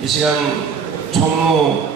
이 시간 총무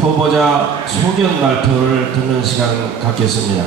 후보자 소견 발표를 듣는 시간 갖겠습니다.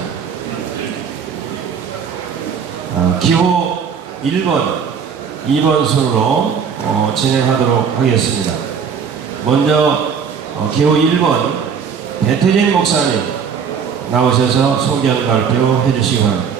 기호 1번, 2번 순으로 진행하도록 하겠습니다. 먼저 기호 1번 배태진 목사님 나오셔서 소견 발표해 주시기 바랍니다.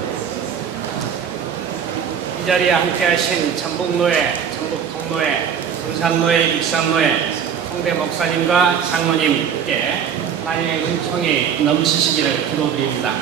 이 자리에 함께하신 전북노회, 전북동노회, 군산노회, 익산노회, 홍대 목사님과 장로님께 하나님의 은총이 넘치시기를 기도드립니다.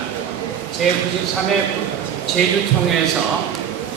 제93회 제주총회에서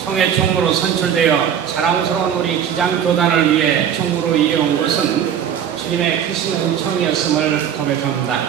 총회 총무로 선출되어 자랑스러운 우리 기장교단을 위해 총무로 이어온 것은 주님의 크신 은총이었음을 고백합니다.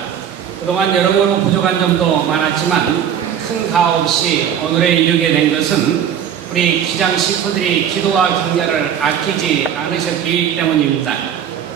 그동안 여러모로 부족한 점도 많았지만 큰 가오 없이 오늘에 이르게 된 것은 우리 기장 식구들이 기도와 격려를 아끼지 않으셨기 때문입니다.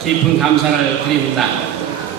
깊은 감사를 드립니다.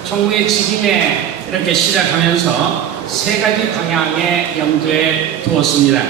총무의 직임에 이렇게 시작하면서 세 가지 방향에 염두에 두었습니다.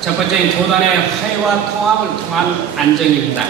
첫 번째는 교단의 화해와 통합을 통한 안정입니다.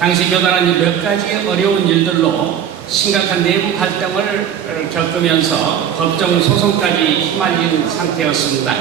당시 교단은 몇 가지 어려운 일들로 심각한 내부 갈등을 겪으면서 법정 소송까지 휘말린 상태였습니다.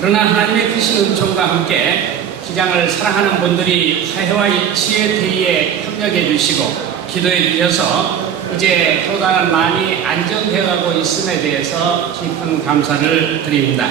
그러나 하나님의 크신 은총과 함께 기장을 사랑하는 분들이 화해와 일치의 대의에 협력해 주시고 기도해 주셔서 이제 교단은 많이 안정되어 가고 있음에 대해서 깊은 감사를 드립니다.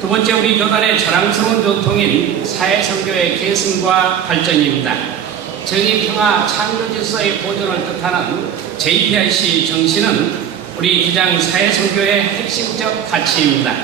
두 번째, 우리 교단의 자랑스러운 전통인 사회선교의 계승과 발전입니다. 정의, 평화, 창조 질서의 보존을 뜻하는 JPIC 정신은 우리 기장 사회선교의 핵심적 가치입니다.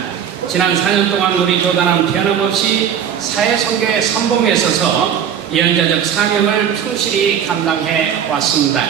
지난 4년 동안 우리 교단은 변함없이 사회선교의 선봉에 서서 예언자적 사명을 충실히 감당해 왔습니다.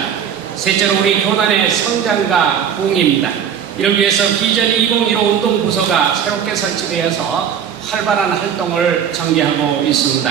셋째로 우리 교단의 성장과 부흥입니다. 이를 위해서 비전 2015 운동부서가 새롭게 설치되어서 활발한 활동을 전개하고 있습니다.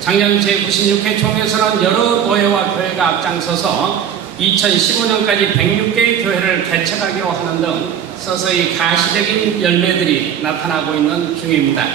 작년 제96회 총회에서는 여러 노회와 교회가 앞장서서 2015년까지 106개의 교회를 개척하기로 하는 등 서서히 가시적인 열매들이 나타나고 있는 중입니다.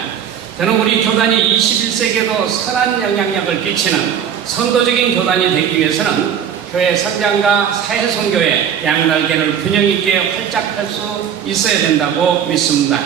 저는 우리 교단이 21세기에도 선한 영향력을 끼치는 선도적인 교단이 되기 위해서는 교회 성장과 사회선교의 양날개를 균형 있게 활짝 펼 수 있어야 된다고 믿습니다.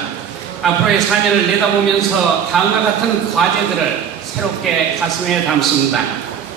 앞으로의 4년을 내다보면서 다음과 같은 과제들을 새롭게 가슴에 담습니다.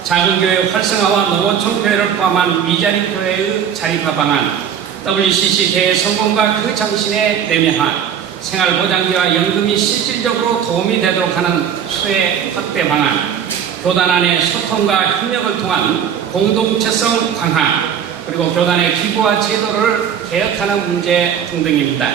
작은 교회 활성화와 농어촌 교회를 포함한 미자립 교회의 자립화 방안, WCC 대회 성공과 그 정신의 내면화, 생활보장비와 연금이 실질적으로 도움이 되도록 하는 수혜 확대 방안, 교단 안의 소통과 협력을 통한 공동체성 강화, 그리고 교단의 기부와 제도를 개혁하는 문제 등등입니다.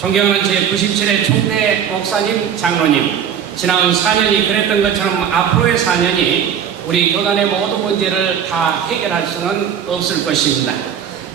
존경하는 제97회 총대 목사님, 장로님, 지난 4년이 그랬던 것처럼 앞으로의 4년이 우리 교단의 모든 문제를 다 해결할 수는 없을 것입니다.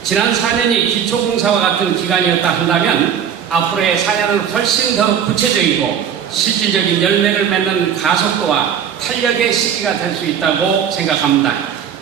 지난 4년이 기초봉사와 같은 기간이었다 한다면 앞으로의 4년은 훨씬 더 구체적이고 실질적인 열매를 맺는 가속도와 탄력의 시기가 될 수 있다고 생각합니다.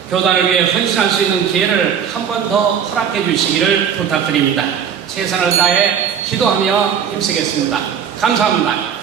교단을 위해 헌신할 수 있는 기회를 한 번 더 허락해 주시기를 부탁드립니다. 최선을 다해 기도하며 힘쓰겠습니다. 감사합니다.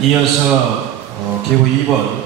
네, 이어서 기호 2번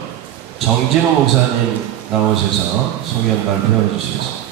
정진호 목사님 나오셔서 소견 발표해 주시겠습니다.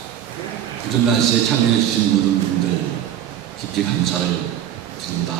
늦은 날씨에 참여해 주신 모든 분들 깊이 감사를 드립니다.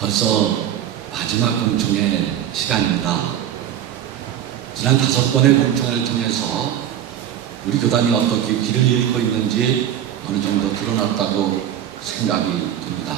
벌써 마지막 공청회 시간입니다. 지난 5번의 공청회를 통해서 우리 교단이 어떻게 길을 잃고 있는지 어느 정도 드러났다고 생각이 듭니다.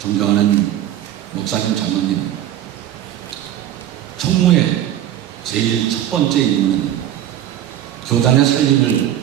존경하는 목사님, 장로님, 총무의 제일 첫 번째 임무는 교단의 살림을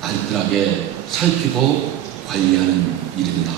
알뜰하게 살피고 관리하는 일입니다.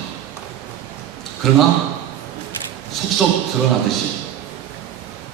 그러나 속속 드러나듯이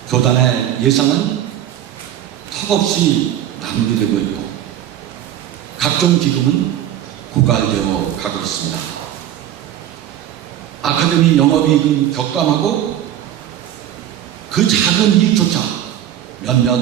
교단의 예산은 턱없이 낭비되고 있고 각종 기금은 고갈되어 가고 있습니다. 아카데미 영업이익은 격감하고 그 작은 이익조차 몇몇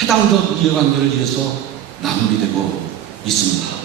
해당적 이해관계를 위해서 낭비되고 있습니다.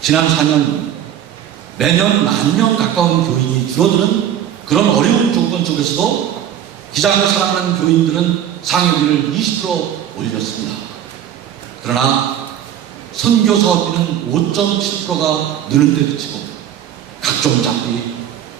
지난 4년 매년 10,000명 가까운 교인이 줄어드는 그런 어려운 조건 속에서도 기장을 사랑하는 교인들은 상여비를 20% 올렸습니다. 그러나 선교 사업비는 5.7%가 느는 데 그치고 각종 장비,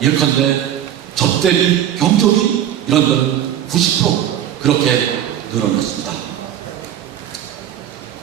예컨대 접대비, 경조비 이런 데는 90% 그렇게 늘어났습니다.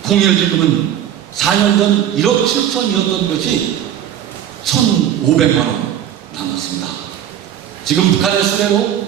통일기금은 4년 전 1억 7천이었던 것이 1,500만 원 남았습니다. 지금 북한의 수혜로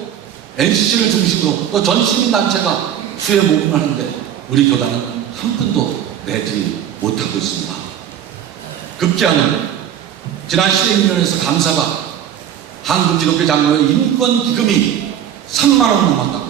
NCC를 중심으로 또 전 시민단체가 수혜 모금을 하는데 우리 교단은 한 푼도 내지 못하고 있습니다. 급기야는 지난 시행위원회에서 감사가 한국기독교 장로의 인권기금이 3만 원 남았다고,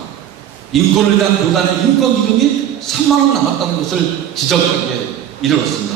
인권을 위한 교단의 인권기금이 3만 원 남았다는 것을 지적하기에 이르렀습니다.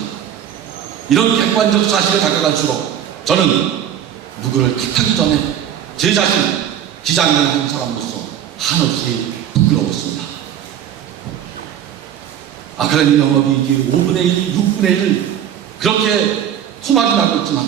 이런 객관적 사실에 다가갈수록 저는 누구를 탓하기 전에 제 자신 기장을 한 사람으로서 한없이 부끄러웠습니다. 아카데미 영업이익이 5분의 1, 6분의 1 그렇게 토막이 나고 있지만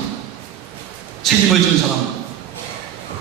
책임을 진 사람은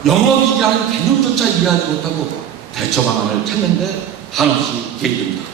영업이익이라는 개념조차 이해하지 못하고 대처 방안을 찾는데 한없이 개입됩니다.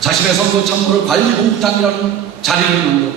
자신의 선거 참모를 관리본부장이라는 자리를 만들어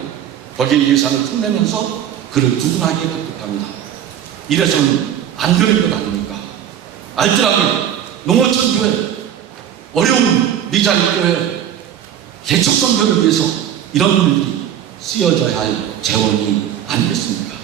거기에 예산을 틈내면서 그를 두둔하게 급급합니다. 이래서는 안 되는 것 아닙니까? 알뜰하게 농어촌 교회, 어려운 미자리 교회, 개척 선교를 위해서 이런 일들이 쓰여져야 할 재원이 아니겠습니까?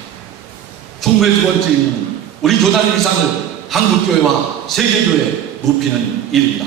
총무의 두 번째 임무는 우리 교단의 위상을 한국교회와 세계교회에 높이는 일입니다.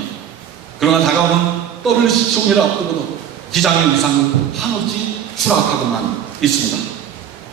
그러나 다가오는 WC 총회를 앞두고도 기장의 위상은 한없이 추락하고만 있습니다.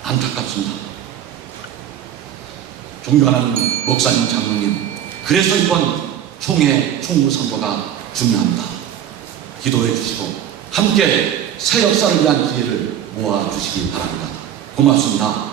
안타깝습니다. 존경하는 목사님, 장로님, 그래서 이번 총회 총무 선거가 중요합니다. 기도해 주시고 함께 새 역사를 위한 기회를 모아주시기 바랍니다. 고맙습니다.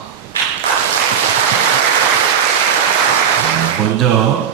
먼저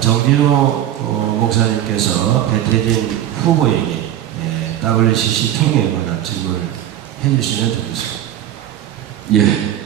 정진호 목사님께서 배태진 후보에게 WCC 총회에 관한 질문을 해주시면 좋겠습니다. 예,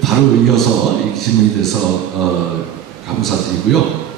바로 이어서 이 질문이 돼서 감사드리고요.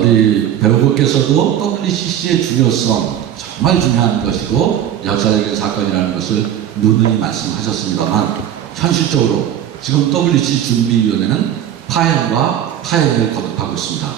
우리 배우분께서도 WCC의 중요성 정말 중요한 것이고 역사적인 사건이라는 것을 누누이 말씀하셨습니다만 현실적으로 지금 WCC 준비위원회는 파행과 파행을 거듭하고 있습니다.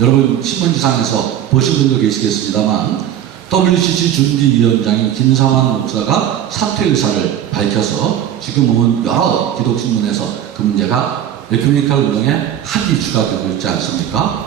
여러분 신문지상에서 보신 분도 계시겠습니다만 WCC 준비위원장인 김상환 목사가 사퇴 의사를 밝혀서 지금은 여러 기독신문에서 그 문제가 에큐메니컬 운동의 한 이슈가 되고 있지 않습니까?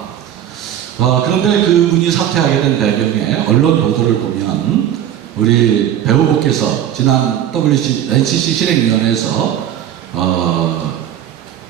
그런데 그분이 사퇴하게 된 배경에 언론 보도를 보면 우리 배우분께서 지난 NCC 실행위원회에서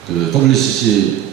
그 WCC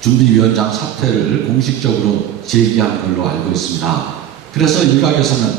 준비위원장 사퇴를 공식적으로 제기한 걸로 알고 있습니다. 그래서 일각에서는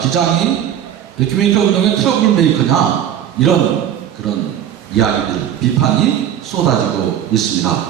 기장이 에큐메니컬 운동의 트러블 메이커냐 이런 그런 이야기들, 비판이 쏟아지고 있습니다.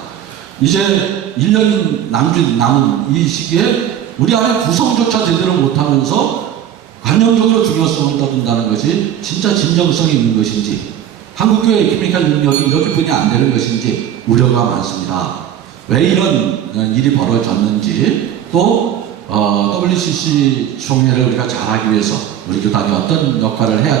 이제 1년이 남은 이 시기에 우리 안에 구성조차 제대로 못하면서 관념적으로 중요성을 떠든다는 것이 진짜 진정성이 있는 것인지 한국교회 에큐메니컬 능력이 이렇게 분이 안 되는 것인지 우려가 많습니다. 왜 이런 일이 벌어졌는지 또 WCC 총회를 우리가 잘하기 위해서 우리 교단이 어떤 역할을 해야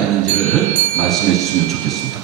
되는지를 말씀해 주시면 좋겠습니다.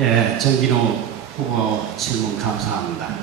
예, 정진호 후보 질문 감사합니다.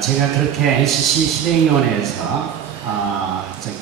제가 그렇게 NCC 실행위원회에서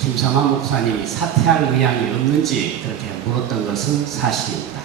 김성환 목사님이 사퇴할 의향이 없는지 그렇게 물었던 것은 사실입니다.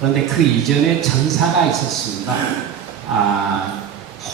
그런데 그 이전에 전사가 있었습니다.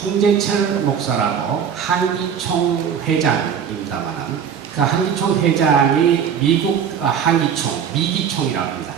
홍재철 목사라고 한기총 회장입니다만은 그 한기총 회장이 미국 한기총, 미기총이라고 합니다.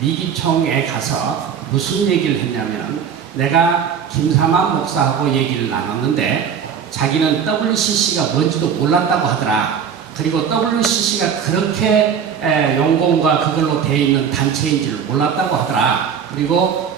미기총에 가서 무슨 얘기를 했냐면은 내가 김삼환 목사하고 얘기를 나눴는데 자기는 WCC가 뭔지도 몰랐다고 하더라. 그리고 WCC가 그렇게 용공과 그걸로 되어 있는 단체인지를 몰랐다고 하더라. 그리고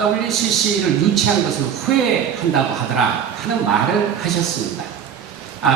WCC를 유치한 것을 후회한다고 하더라 하는 말을 하셨습니다.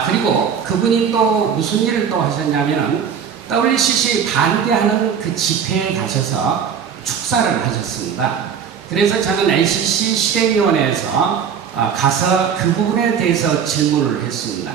그리고 그분이 또 무슨 일을 또 하셨냐면은 WCC 반대하는 그 집회에 가셔서 축사를 하셨습니다. 그래서 저는 NCC 실행위원회에서 가서 그 부분에 대해서 질문을 했습니다.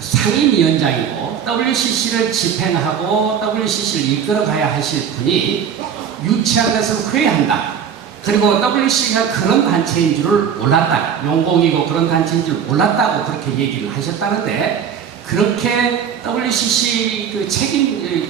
상임위원장이고 WCC를 집행하고 WCC를 이끌어가야 하실 분이 유치한 것을 후회한다. 그리고 WCC가 그런 단체인 줄을 몰랐다. 용공이고 그런 단체인 줄 몰랐다고 그렇게 얘기를 하셨다는데, 그렇게 WCC 그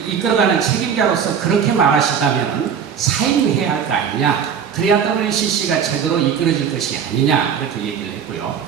이끌어가는 책임자로서 그렇게 말하시다면 사임해야 할 거 아니냐. 그래야 WCC가 제대로 이끌어질 것이 아니냐. 그렇게 얘기를 했고요.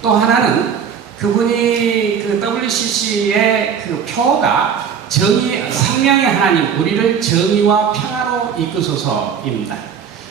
또 하나는 그분이 그 WCC의 그 표가 생명의 하나님, 우리를 정의와 평화로 이끄소서입니다.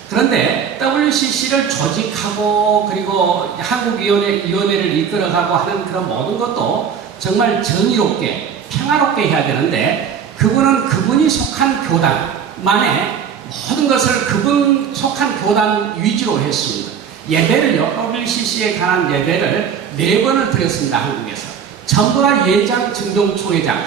그런데 WCC를 조직하고 그리고 한국위원회를 이끌어가고 하는 그런 모든 것도 정말 정의롭게 평화롭게 해야 되는데, 그분은 그분이 속한 교단만의 모든 것을 그분 속한 교단 위주로 했습니다. 예배를요, WCC에 관한 예배를 4번을 드렸습니다. 한국에서 전부 다 예장 증정총회장,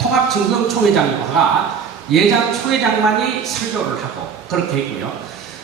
통합 증정총회장과 예장 총회장만이 설교를 하고 그렇게 했고요.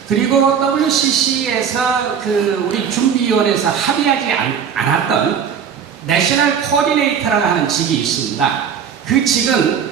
그리고 WCC에서 우리 준비위원회에서 합의하지 않았던 내셔널 코디네이터라고 하는 직이 있습니다. 그 직은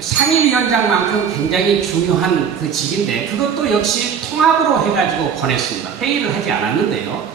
상임위원장만큼 굉장히 중요한 그 직인데, 그것도 역시 통합으로 해가지고 보냈습니다. 회의를 하지 않았는데요.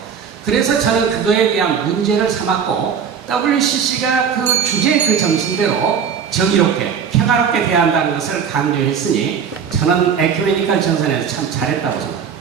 그래서 저는 그거에 대한 문제를 삼았고, WCC가 그 주제 그 정신대로 정의롭게 평화롭게 대한다는 것을 강조했으니 저는 에큐메니컬 전선에서 참 잘했다고 생각합니다.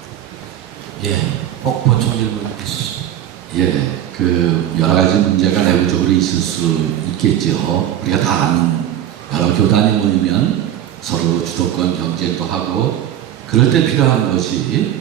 예, 꼭 보충 질문 있으십니까? 예, 그 여러 가지 문제가 내부적으로 있을 수 있겠죠. 우리가 다 아는 여러 교단이 모이면 서로 주도권 경쟁도 하고, 그럴 때 필요한 것이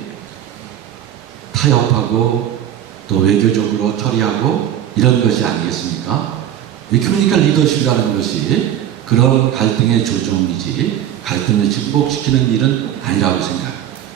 타협하고 또 외교적으로 처리하고 이런 것이 아니겠습니까? 에큐메니컬 리더십이라는 것이 그런 갈등의 조정이지 갈등을 증폭시키는 일은 아니라고 생각합니다.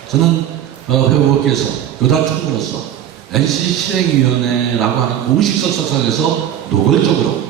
저는 회원께서 교단 총무로서 NCC 실행위원회라고 하는 공식적 석상에서 노골적으로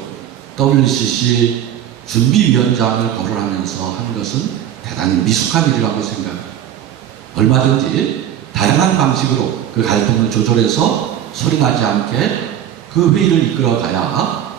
WCC 준비위원장을 거론하면서 한 것은 대단히 미숙한 일이라고 생각합니다. 얼마든지 다양한 방식으로 그 갈등을 조절해서 소리나지 않게 그 회의를 이끌어가야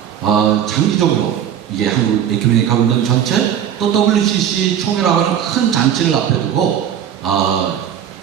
장기적으로 이게 한국 에큐메니컬 운동 전체 또 WCC 총회라고 하는 큰 잔치를 앞에 두고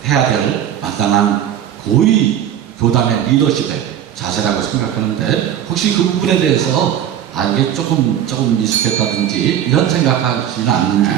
해야 될 마땅한 고위 교단의 리더십의 자세라고 생각하는데, 혹시 그 부분에 대해서 이게 조금 미숙했다든지 이런 생각하시는 않는지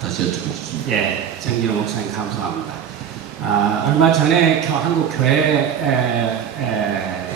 다시 여쭙고 싶습니다. 예, 정진호 목사님 감사합니다. 얼마 전에 한국 교회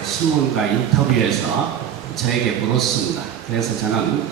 신문과 인터뷰에서 저에게 물었습니다. 그래서 저는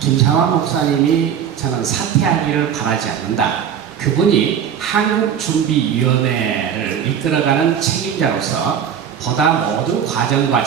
김창완 목사님이 저는 사퇴하기를 바라지 않는다. 그분이 한국준비위원회를 이끌어가는 책임자로서 보다 모든 과정과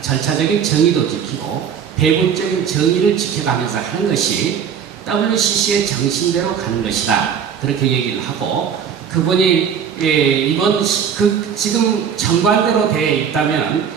절차적인 정의도 지키고 배분적인 정의를 지켜가면서 하는 것이 WCC의 정신대로 가는 것이다. 그렇게 얘기를 하고, 그분이 이번 지금 정관대로 되어 있다면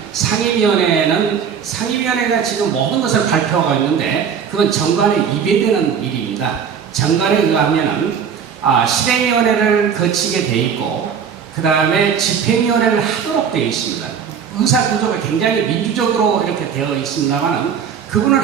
상임위원회가 지금 모든 것을 발표하고 있는데 그건 정관에 위배되는 일입니다. 정관에 의하면은 실행위원회를 거치게 돼 있고, 그 다음에 집행위원회를 하도록 되어 있습니다. 의사구조가 굉장히 민주적으로 이렇게 되어 있습니다만은, 그분은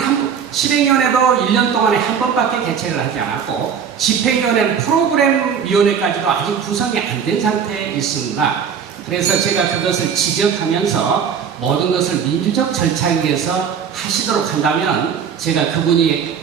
실행위원회도 1년 동안에 한 번밖에 개최를 하지 않았고, 집행위원회는 프로그램위원회까지도 아직 구성이 안 된 상태에 있습니다. 그래서 제가 그것을 지적하면서 모든 것을 민주적 절차에 의해서 하시도록 한다면 제가 그분이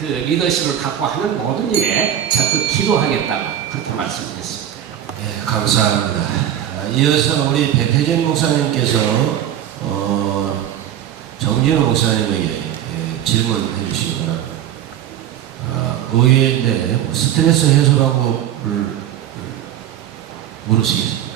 그 리더십을 갖고 하는 모든 일에 적극 기도하겠다고 그렇게 말씀드렸습니다. 예, 감사합니다. 이어서 우리 배태진 목사님께서 정진호 목사님에게 질문해 주시거나 의외인데 스트레스 해소라고 물으시겠습니까?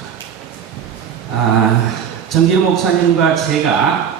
정진호 목사님과 제가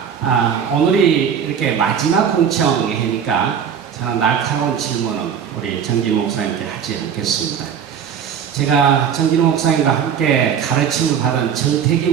오늘이 이렇게 마지막 공청회니까 저는 날카로운 질문은 우리 정진호 목사님께 하지 않겠습니다. 제가 정진호 목사님과 함께 가르침을 받은 정태기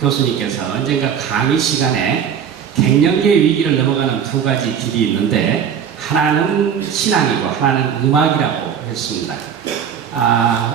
교수님께서 언젠가 강의 시간에 갱년기의 위기를 넘어가는 2가지 길이 있는데, 하나는 신앙이고 하나는 음악이라고 했습니다.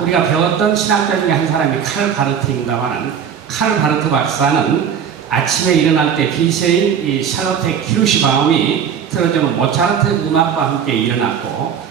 우리가 배웠던 신학자 중에 한 사람이 칼 바르트입니다만은, 칼 바르트 박사는 아침에 일어날 때 비서인 이 샬로테 키루시바움이 틀어주는 모차르트 음악과 함께 일어났고,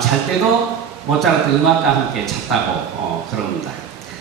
잘 때도 모차르트 음악과 함께 잤다고 그럽니다.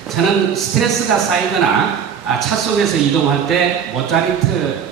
저는 스트레스가 쌓이거나 차 속에서 이동할 때 모차르트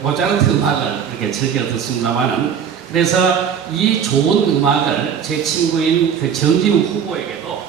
음악을 이렇게 즐겨 듣습니다만은, 그래서 이 좋은 음악을 제 친구인 그 정진우 후보에게도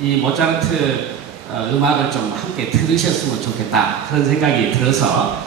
이 모차르트 음악을 좀 함께 들으셨으면 좋겠다, 그런 생각이 들어서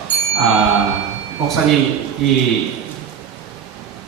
목사님 이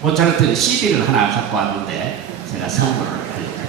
모차르트 CD를 하나 갖고 왔는데 제가 선물을 드립니다.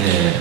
예.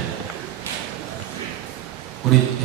우리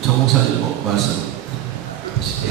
정 목사님 뭐 말씀 하시죠?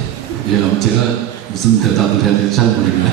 예, 제가 무슨 대답을 해야 될지 잘 모르겠습니다.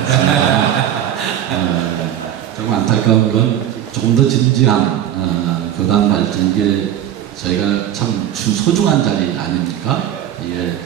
조금 안타까운 건 조금 더 진지한 교단 발전에 저희가 참 소중한 자리 아닙니까? 이게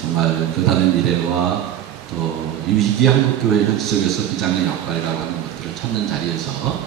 정말 교단의 미래와 또 이 위기 한국교회 현실 속에서 기장의 역할이라고 하는 것들을 찾는 자리에서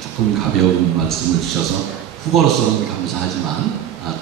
조금 가벼운 말씀을 주셔서 후보로서는 감사하지만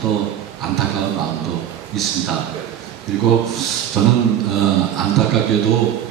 또 안타까운 마음도 있습니다. 그리고 저는 안타깝게도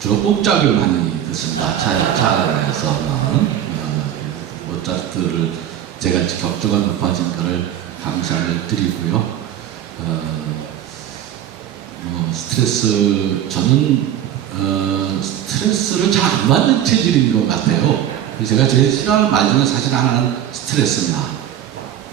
주로 뽕짝을 많이 듣습니다. 차에서는 모차르트를 제가 격조가 높아진 것을 감사를 드리고요. 저는 스트레스를 잘 안 받는 체질인 것 같아요. 제가 제일 싫어하는 말 중에 사실 하나는 스트레스입니다.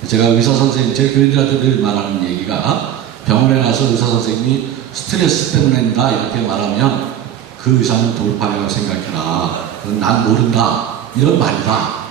제가 의사 선생님, 제 교인들한테 늘 말하는 얘기가, 병원에 가서 의사 선생님이 스트레스 때문인가 이렇게 말하면 그 의사는 돌팔이라고 생각해라. 그건 난 모른다. 이런 말이다.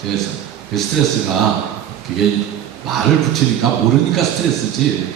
그래서 그 스트레스가 그게 말을 붙이니까 모르니까 스트레스지.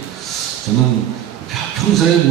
저는 평소에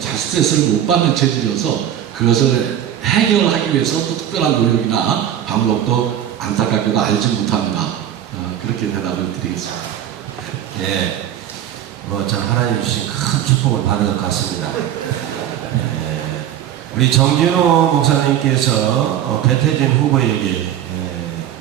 잘 스트레스를 못 받는 체질이어서 그것을 해결하기 위해서 또 특별한 노력이나 방법도 안타깝게도 알지 못합니다. 그렇게 대답을 드리겠습니다. 예. 참 하나님 주신 큰 축복을 받은 것 같습니다. 예. 우리 정진호 목사님께서 배태진 후보에게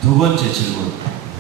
두 번째 질문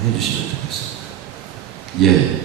해주시면 좋겠습니다. 예.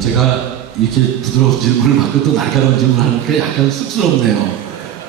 제가 이렇게 부드러운 질문을 받고 또 날카로운 질문을 하니까 약간 쑥스럽네요.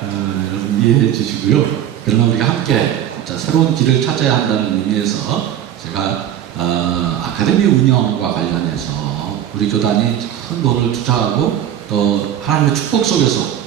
여러분 이해해 주시고요. 그러나 우리가 함께 새로운 길을 찾아야 한다는 의미에서 제가 아카데미 운영과 관련해서 우리 교단이 큰 돈을 투자하고 또 하나님의 축복 속에서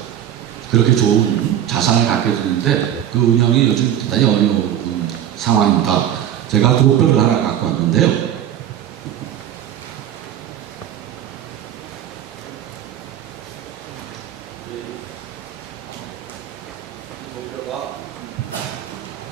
그렇게 좋은 자산을 갖게 되는데 그 운영이 요즘 대단히 어려운 상황입니다. 제가 도표를 하나 갖고 왔는데요.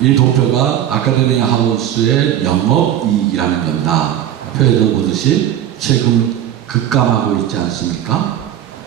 이 도표가 아카데미 하우스의 영업이익이라는 겁니다. 표에도 보듯이 최근 급감하고 있지 않습니까?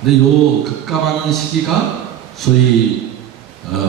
근데 요 급감하는 시기가 소위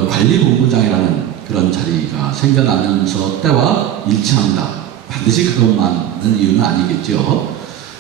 관리본부장이라는 그런 자리가 생겨나면서 때와 일치합니다. 반드시 그것만은 이유는 아니겠죠.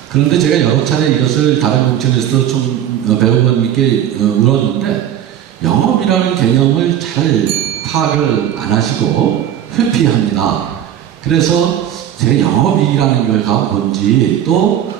그런데 제가 여러 차례 이것을 다른 공청에서도 좀 배우원님께 물었는데 영업이라는 개념을 잘 파악을 안 하시고 회피합니다. 그래서 제 영업이익이라는 게 뭔지 또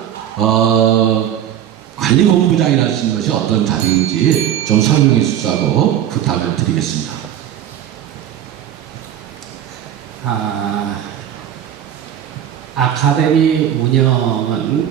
관리본부장이라는 것이 어떤 자리인지 좀 설명해 주시라고 부탁을 드리겠습니다. 아카데미 운영은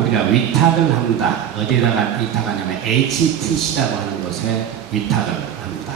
우리가 위탁을 합니다. 어디에다가 위탁하냐면 HTC라고 하는 곳에 위탁을 합니다.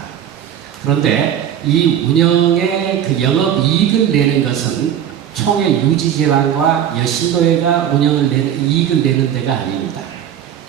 그런데 이 운영의 그 영업이익을 내는 것은 총회 유지재단과 여신도회가 운영을 내는 이익을 내는 데가 아닙니다.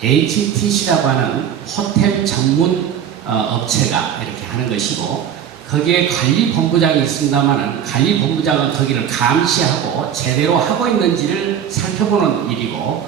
HTC라고 하는 호텔 전문 업체가 이렇게 하는 것이고 거기에 관리본부장이 있습니다만은 관리본부장은 거기를 감시하고 제대로 하고 있는지를 살펴보는 일이고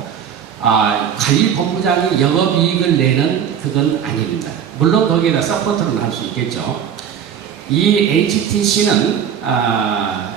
관리본부장이 영업이익을 내는 그건 아닙니다. 물론 거기에다 서포트는 할 수 있겠죠. 이 HTC는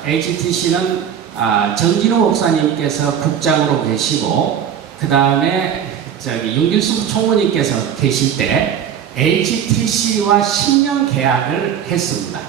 HTC는 정진호 목사님께서 국장으로 계시고 그 다음에 윤길수 총무님께서 계실 때 HTC와 10년 계약을 했습니다.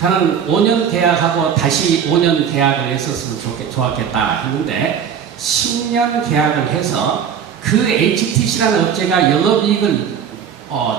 저는 5년 계약하고 다시 5년 계약을 했었으면 좋았겠다 했는데 10년 계약을 해서 그 HTC라는 업체가 영업이익을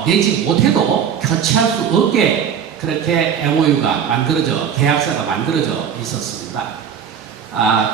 내지 못해도 교체할 수 없게 그렇게 MOU가 만들어져 계약서가 만들어져 있었습니다.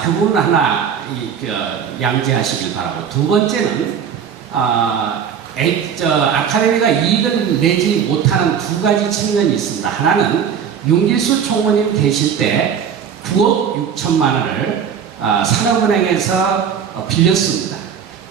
그 부분 하나 양지하시길 바라고, 두 번째는 아카데미가 이익을 내지 못하는 두 가지 측면이 있습니다. 하나는 윤길수 총무님 계실 때 9억 6천만 원을 산업은행에서 빌렸습니다.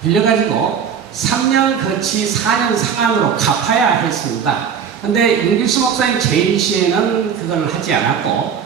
빌려가지고 3년 거치 4년 상환으로 갚아야 했습니다. 근데 윤길수 목사님 재임 시에는 그걸 하지 않았고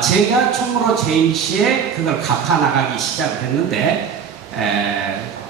제가 총무로 재임 시에 그걸 갚아 나가기 시작을 했는데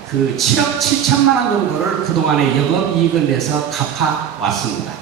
그 7억 7천만 원 정도를 그동안에 영업이익을 내서 갚아 왔습니다.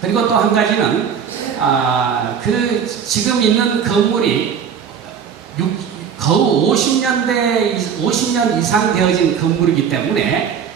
그리고 또 한 가지는 그 지금 있는 건물이 거의 50년 이상 되어진 건물이기 때문에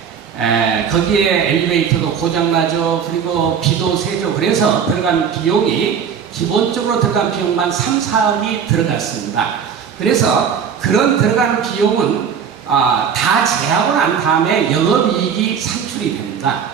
거기에 엘리베이터도 고장나죠. 그리고 비도 새죠. 그래서 들어간 비용이 기본적으로 들어간 비용만 3, 4억이 들어갔습니다. 그래서 그런 들어가는 비용은 다 제하고 난 다음에 영업이익이 산출이 됩니다.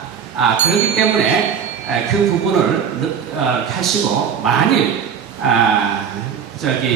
그렇기 때문에 그 부분을 하시고 만일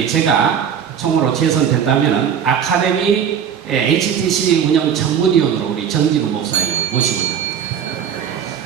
제가 총무로 재선된다면 아카데미 HTC 운영 전문위원으로 우리 정진우 목사님을 모시고요.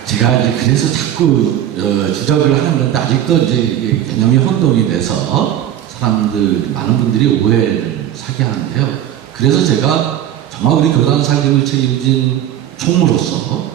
제가 이제 그래서 자꾸 지적을 하는 건데 아직도 이제 개념이 혼동이 돼서 많은 분들이 오해를 사게 하는데요. 그래서 제가 정말 우리 교단 살림을 책임진 총무로서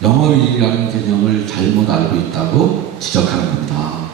영업이익이라는 개념을 잘못 알고 있다고 지적하는 겁니다.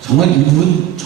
정말 이 부분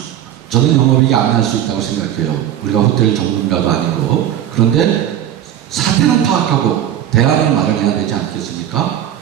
저는 영업이익이 안 날 수 있다고 생각해요. 우리가 호텔 전문가도 아니고. 그런데 사태는 파악하고 대안을 마련해야 되지 않겠습니까?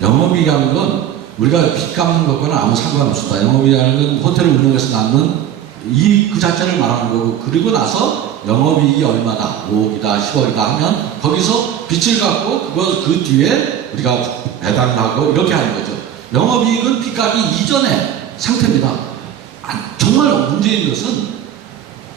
영업이익이라는 건 우리가 빚 갚는 것과는 아무 상관없습니다. 영업이익이라는 건 호텔을 운영해서 낳는 이익 그 자체를 말하는 거고, 그리고 나서 영업이익이 얼마다, 5억이다, 10억이다 하면 거기서 빚을 갚고 그 뒤에 우리가 배당을 하고 이렇게 하는 거죠. 영업이익은 빚 갚기 이전의 상태입니다. 정말 문제인 것은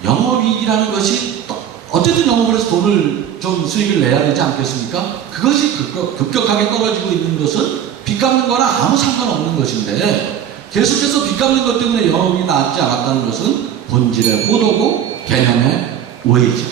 영업이익이라는 것이 어쨌든 영업을 해서 돈을 좀 수익을 내야 되지 않겠습니까? 그것이 급격하게 떨어지고 있는 것은 빚 갚는 거랑 아무 상관없는 것인데 계속해서 빚 갚는 것 때문에 영업이 낫지 않았다는 것은 본질의 호도고 개념의 오해이죠.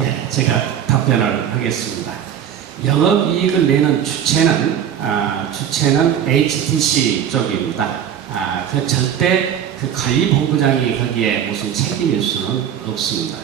예, 제가 답변을 하겠습니다. 영업이익을 내는 주체는 HTC 쪽입니다. 절대 그 관리본부장이 거기에 무슨 책임일 수는 없습니다.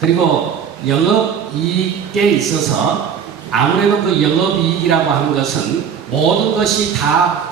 그리고 영업이익에 있어서 아무래도 그 영업이익이라고 하는 것은 모든 것이 다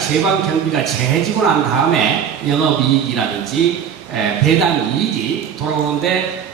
제방 경비가 재해지고 난 다음에 영업이익이라든지 배당이익이 돌아오는데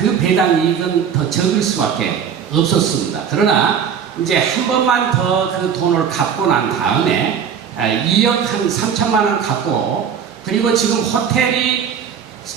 그 배당이익은 더 적을 수밖에 없었습니다. 그러나 이제 한 번만 더 그 돈을 갚고 난 다음에 2억 한 3천만 원 갚고, 그리고 지금 호텔이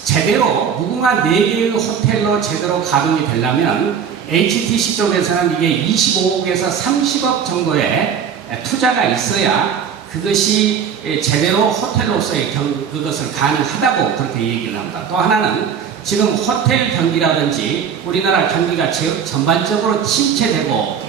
제대로 무궁화 4개의 호텔로 제대로 가동이 되려면 HTC 쪽에서는 이게 25억에서 30억 정도의 투자가 있어야 그것이 제대로 호텔로서의 그것을 가능하다고 그렇게 얘기를 합니다. 또 하나는 지금 호텔 경기라든지 우리나라 경기가 전반적으로 침체되고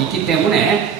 있기 때문에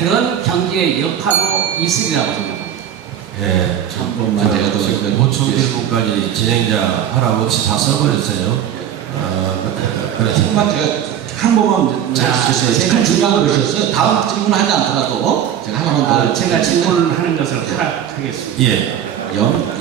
그런 경기의 여파도 있으리라고 생각합니다. 예, 제가 지금 보충 질문까지 진행자 허락 없이 다 써버렸어요. 그래서 제가 한 번만 제가 중요한 것이었어요. 다음 질문하지 않더라도 제가 하나만 더 제가 질문을 하는 것을 허락하겠습니다. 예,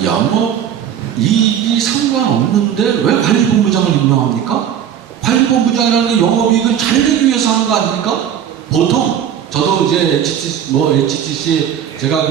영업이익이 상관없는데 왜 관리본부장을 임명합니까? 관리본부장이라는 게 영업이익을 잘 내기 위해서 하는 거 아닙니까? 보통 저도 이제 HTC 제가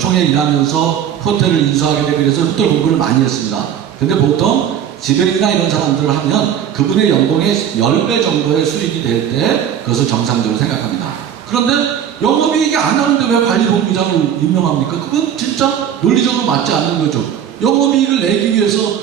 총회 일하면서 호텔을 인수하게 되고 그래서 호텔 공부를 많이 했습니다. 근데 보통 지배인이나 이런 사람들을 하면 그분의 연봉의 10배 정도의 수익이 될 때 그것을 정상적으로 생각합니다. 그런데 영업이익이 안 나는데 왜 관리본부장을 임명합니까? 그건 진짜 논리적으로 맞지 않는 거죠. 영업이익을 내기 위해서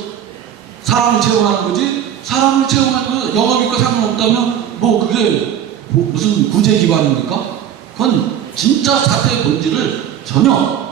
사람을 채용하는 거지, 사람을 채용하는 거 영업이익과 상관없다면 뭐 그게 무슨 구제 기반입니까? 그건 진짜 사태의 본질을 전혀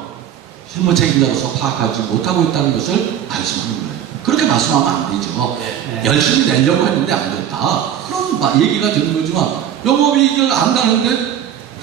실무 책임자로서 파악하지 못하고 있다는 것을 말씀하는 거예요. 그렇게 말씀하면 안 되죠. 열심히 내려고 했는데 안 됐다. 그런 얘기가 되는 거지만 영업이익을 안 나는데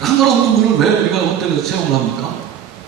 상관없는 분을 왜 우리가 호텔에서 채용을 합니까?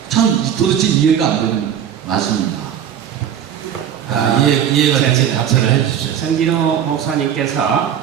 참 도대체 이해가 안 되는 말씀입니다. 이해가 되는 답변을 해주십시오. 전진우 목사님께서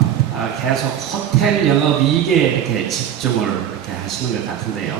계속 호텔 영업이익에 이렇게 집중을 이렇게 하시는 것 같은데요.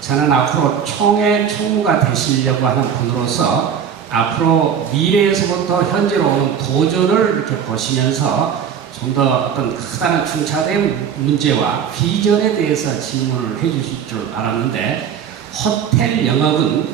저는 앞으로 총무가 되시려고 하는 분으로서 앞으로 미래에서부터 현재로 오는 도전을 이렇게 보시면서 좀 더 어떤 크다란 중차대의 문제와 비전에 대해서 질문을 해주실 줄 알았는데, 호텔 영업은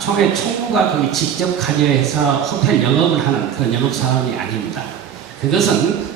총회 총무가 거기 직접 관여해서 호텔 영업을 하는 그런 영업 사원이 아닙니다. 그것은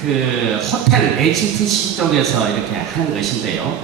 그 호텔 HTC 쪽에서 이렇게 하는 것인데요.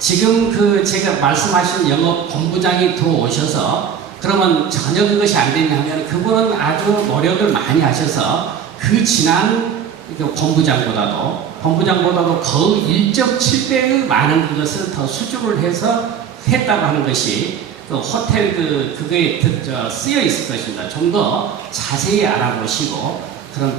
지금 그 제가 말씀하신 영업 본부장이 들어오셔서 그러면 전혀 그것이 안 되냐면 그분은 아주 노력을 많이 하셔서 그 지난 본부장보다도 거의 1.7배의 많은 그것을 더 수주를 해서 했다고 하는 것이 그 호텔 그거에 쓰여 있을 것입니다. 좀 더 자세히 알아보시고 그런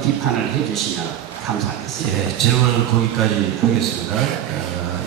비판을 해주시면 감사하겠습니다. 예, 질문은 거기까지 하겠습니다.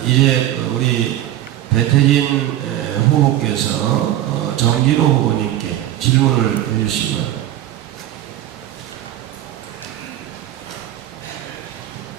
이제 우리 배태진 후보께서 정진호 후보님께 질문을 해주시면.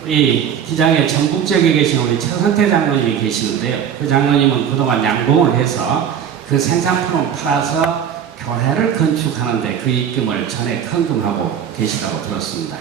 우리 기장의 전북 지역에 계신 우리 최선태 장로님이 계시는데요. 그 장로님은 그동안 양봉을 해서 그 생산품을 팔아서 교회를 건축하는데 그 입금을 전액 헌금하고 계시다고 들었습니다.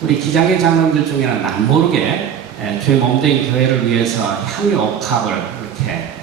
우리 기장의 장로님들 중에는 남모르게 주의 몸된 교회를 위해서 향유 옥합을 이렇게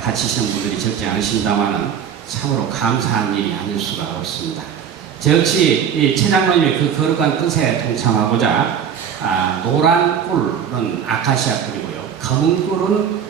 바치시는 분들이 적지 않으신다마는 참으로 감사한 일이 아닐 수가 없습니다. 저 역시 이 최 장로님의 그 거룩한 뜻에 동참하고자 노란 꿀은 아카시아 꿀이고요. 검은 꿀은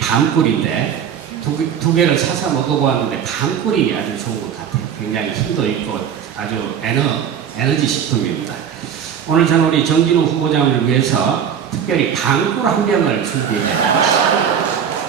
밤꿀인데 두 개를 사서 먹어보았는데 밤꿀이 아주 좋은 것 같아요. 굉장히 힘도 있고 아주 에너지 식품입니다. 오늘 저는 우리 정진우 후보장을 위해서 특별히 밤꿀 한 병을 준비해요.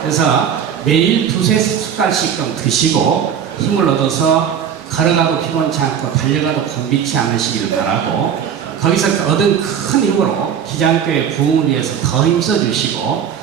그래서 매일 2-3숟갈씩 좀 드시고 힘을 얻어서 걸어가도 피곤치 않고 달려가도 곤비치 않으시기를 바라고, 거기서 얻은 큰 힘으로 기장교회 부흥을 위해서 더 힘써주시고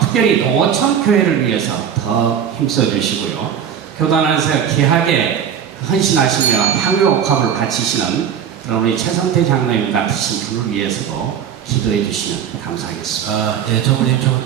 특별히 농어촌 교회를 위해서 더 힘써주시고요. 교단 안에서 귀하게 헌신하시며 향유옥합을 바치시는 그런 우리 최선태 장로님 같으신 분을 위해서도 기도해 주시면 감사하겠습니다. 예, 정부님, 그렇게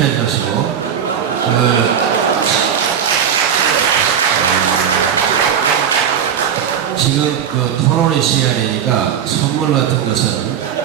하지 마시고, 지금 그 토론의 시간이니까 선물 같은 것은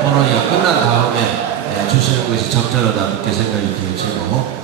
토론이 끝난 다음에 주시는 것이 적절하다, 그렇게 생각이 되어지고,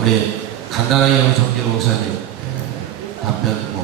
우리 간단하게 우리 정진호 목사님 답변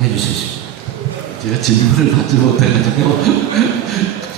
해주시죠. 제가 질문을 받지 못해가지고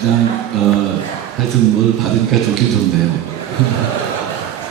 그냥 하여튼 뭘 받으니까 좋긴 좋네요.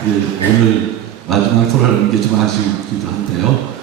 예, 오늘 마지막 토론하는 게 좀 아쉽기도 한데요.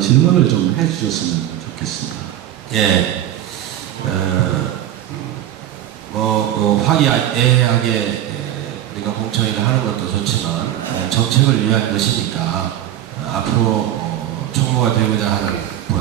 질문을 좀 해주셨으면 좋겠습니다. 예, 화기애애하게 우리가 공청회를 하는 것도 좋지만 정책을 위한 것이니까 앞으로 총무가 되고자 하는 분,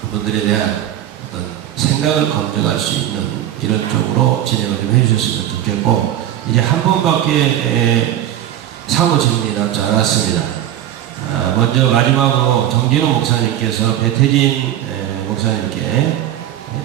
그분들에 대한 어떤 생각을 검증할 수 있는 이런 쪽으로 진행을 좀 해주셨으면 좋겠고, 이제 한 번밖에 상호 질문이 남지 않았습니다. 먼저 마지막으로 정진호 목사님께서 배태진 목사님께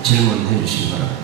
질문해 주시기 바랍니다.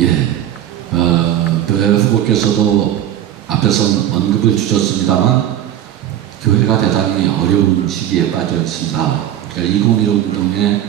예, 교회 후보께서도 앞에서 언급을 주셨습니다만 교회가 대단히 어려운 시기에 빠져 있습니다. 그러니까 2015 운동에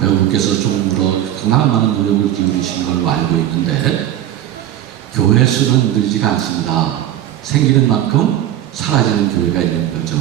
배우분께서 좀으로 상당히 많은 노력을 기울이신 걸로 알고 있는데 교회 수는 늘지가 않습니다. 생기는 만큼 사라지는 교회가 있는 거죠.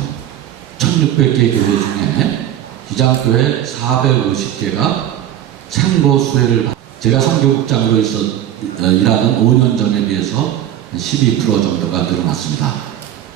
1600개 교회 중에 기장교회 450개가 생보 수혜를 제가 선교국장으로 일하는 5년 전에 비해서 12% 정도가 늘어났습니다.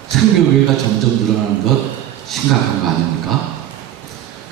생교회가 점점 늘어나는 것 심각한 거 아닙니까?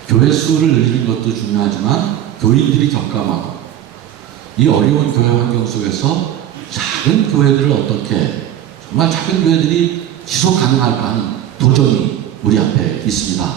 교회 수를 늘리는 것도 중요하지만 교인들이 경감하고 이 어려운 교회 환경 속에서 작은 교회들을 어떻게 정말 작은 교회들이 지속 가능할까 하는 도전이 우리 앞에 있습니다.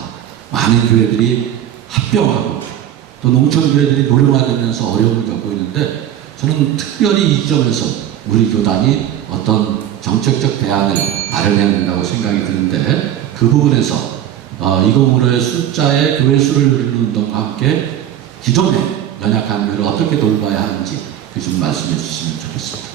많은 교회들이 합병하고 또 농촌 교회들이 노령화되면서 어려움을 겪고 있는데 저는 특별히 이 지점에서 우리 교단이 어떤 정책적 대안을 마련해야 된다고 생각이 드는데 그 부분에서 2015의 숫자의 교회 수를 늘리는 운동과 함께 기존의 연약한 교회를 어떻게 돌봐야 하는지 그 좀 말씀해 주시면 좋겠습니다.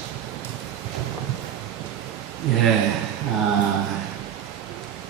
예,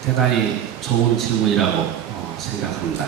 대단히 좋은 질문이라고 생각합니다.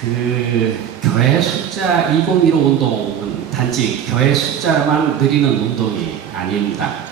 그 교회 숫자 2015 운동은 단지 교회 숫자만 늘리는 운동이 아닙니다.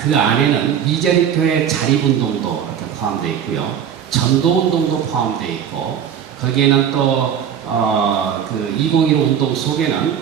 그 안에는 이재립 교회 자립운동도 이렇게 포함되어 있고요. 전도운동도 포함되어 있고 거기에는 또 그 2015 운동 속에는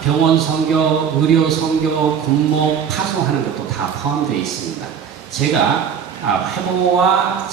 병원 선교, 의료 선교, 군목, 파송하는 것도 다 포함되어 있습니다. 제가 회보와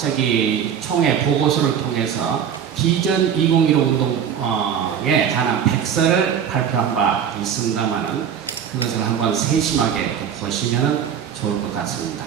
총회 보고서를 통해서 비전 2015 운동에 관한 백서를 발표한 바 있습니다만은 그것을 한번 세심하게 보시면 좋을 것 같습니다.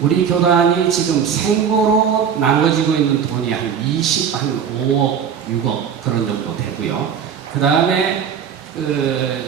우리 교단이 지금 생보로 나눠지고 있는 돈이 한 5억, 6억 그런 정도 되고요. 그 다음에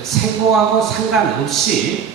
생보하고 상관없이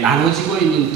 나눠지고 있는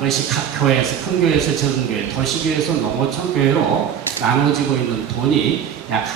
것이 각 교회에서, 큰 교회에서 작은 교회, 도시교회에서 농어촌 교회로 나눠지고 있는 돈이 약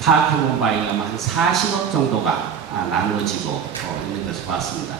파악해본 바에 의하면 한 40억 정도가 나눠지고 있는 것을 봤습니다.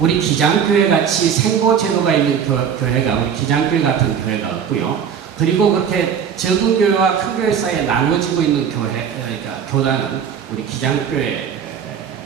우리 기장교회 같이 생보제도가 있는 교회가 우리 기장교회 같은 교회가 없고요. 그리고 그렇게 적은 교회와 큰 교회 사이에 나눠지고 있는 그러니까 교단은 우리 기장교회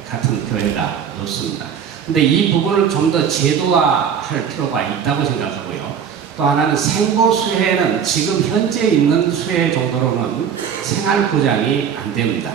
같은 교회가 없습니다. 근데 이 부분을 좀 더 제도화할 필요가 있다고 생각하고요. 또 하나는 생보수혜는 지금 현재 있는 수혜 정도로는 생활 보장이 안 됩니다.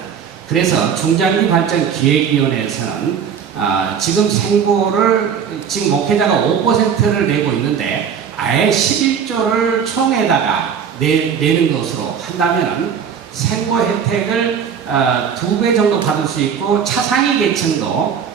그래서 중장기 발전 기획위원회에서는 지금 생보를 지금 목회자가 5%를 내고 있는데 아예 11조를 총에다가 내는 것으로 한다면은 생보 혜택을 2배 정도 받을 수 있고 차상위 계층도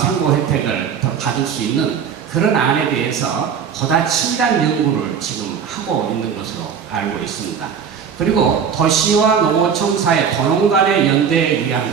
생보 혜택을 더 받을 수 있는 그런 안에 대해서 보다 치밀한 연구를 지금 하고 있는 것으로 알고 있습니다. 그리고 도시와 농어촌 사회 도농 간의 연대에 위한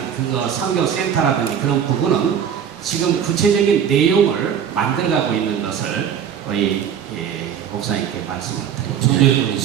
선교센터라든지 그런 부분은 지금 구체적인 내용을 만들어가고 있는 것을 우리 목사님께 말씀을 드립니다.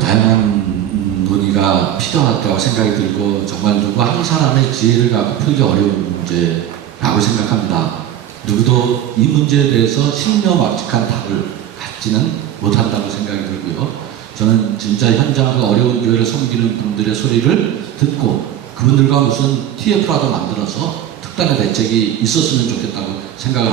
다양한 논의가 필요하다고 생각이 들고 정말 누구 한 사람의 지혜를 갖고 풀기 어려운 문제라고 생각합니다. 누구도 이 문제에 대해서 신묘막측한 답을 갖지는 못한다고 생각이 들고요. 저는 진짜 현장과 어려운 교회를 섬기는 분들의 소리를 듣고 그분들과 무슨 TF라도 만들어서 특단의 대책이 있었으면 좋겠다고 생각을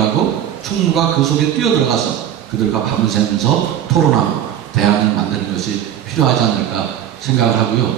하고 총무가 그 속에 뛰어들어가서 그들과 밤을 새면서 토론하고 대안을 만드는 것이 필요하지 않을까 생각을 하고요.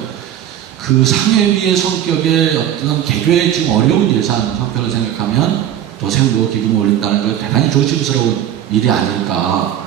그 상회위의 성격의 어떤 개교의 지금 어려운 예산 형편을 생각하면 또 생보 기금을 올린다는 건 대단히 조심스러운 일이 아닐까.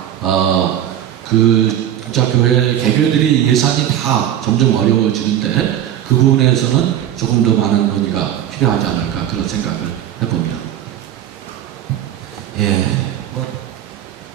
진짜 개교들이 예산이 다 점점 어려워지는데 그 부분에서는 조금 더 많은 논의가 필요하지 않을까 그런 생각을 해봅니다.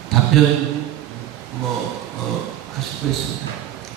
답변 하실 거 있습니다.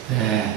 네,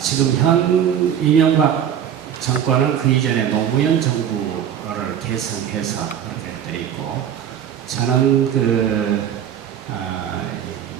지금 현 이명박 정권은 그 이전에 노무현 정부를 계승해서 그렇게 되어 있고 저는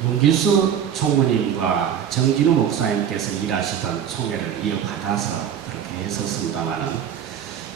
윤길수 총무님과 정진우 목사님께서 일하시던 총회를 이어받아서 그렇게 했었습니다만은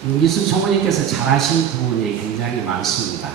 윤길수 총무님께서 잘하신 부분이 굉장히 많습니다.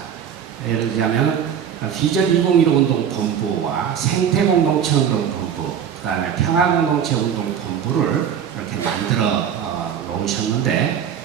예를 들자면 비전 2015 운동 본부와 생태공동체 운동 본부, 그 다음에 평화공동체 운동 본부를 이렇게 만들어 놓으셨는데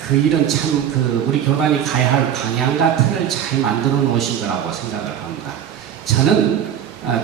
그 일은 참 우리 교단이 가야 할 방향과 틀을 잘 만들어 놓으신 거라고 생각을 합니다. 저는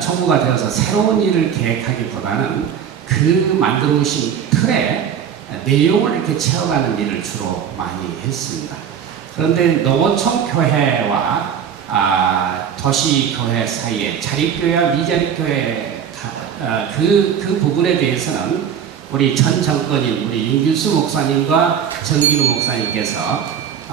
총무가 되어서 새로운 일을 계획하기보다는 그 만들어 놓으신 틀에 내용을 이렇게 채워가는 일을 주로 많이 했습니다. 그런데 농어촌 교회와 도시교회 사이에 자립교회와 미자립교회 그 부분에 대해서는 우리 전 정권인 우리 윤길수 목사님과 정진우 목사님께서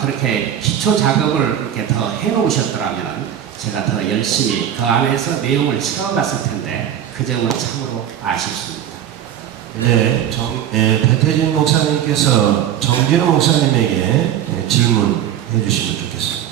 그렇게 기초 작업을 이렇게 더 해놓으셨더라면 제가 더 열심히 그 안에서 내용을 채워갔을 텐데 그 점은 참으로 아쉽습니다. 네, 배태진 목사님께서 정진우 목사님에게 질문해 주시면 좋겠습니다.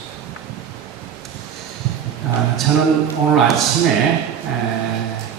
저는 오늘 아침에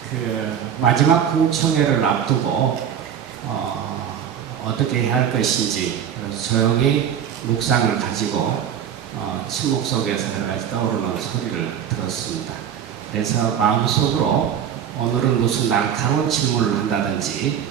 그 마지막 공청회를 앞두고 어떻게 해야 할 것인지 조용히 묵상을 가지고 침묵 속에서 여러 가지 떠오르는 소리를 들었습니다. 그래서 마음속으로 오늘은 무슨 날카로운 질문을 한다든지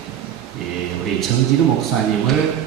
우리 정진우 목사님을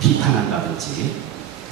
비판한다든지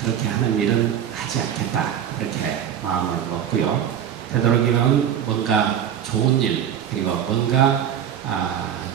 그렇게 하는 일은 하지 않겠다 이렇게 마음을 먹고요. 되도록이면 뭔가 좋은 일 그리고 뭔가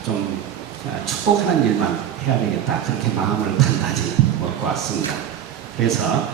좀 축복하는 일만 해야 되겠다 그렇게 마음을 단단히 먹고 왔습니다. 그래서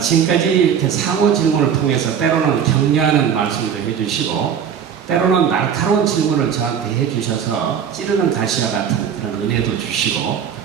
지금까지 이렇게 상호 질문을 통해서 때로는 격려하는 말씀도 해주시고 때로는 날카로운 질문을 저한테 해주셔서 찌르는 가시와 같은 그런 은혜도 주시고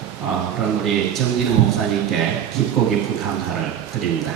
그런 우리 정진우 목사님께 깊고 깊은 감사를 드립니다.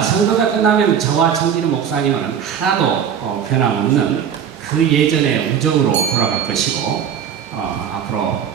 선거가 끝나면 저와 정진우 목사님은 하나도 변함없는 그 예전의 우정으로 돌아갈 것이고 앞으로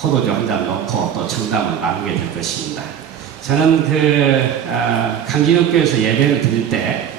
포도주 한 잔 넣고 또 정담을 나누게 될 것입니다. 저는 강진욱교에서 예배를 드릴 때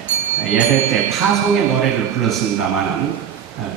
예배 때 파송의 노래를 불렀습니다만은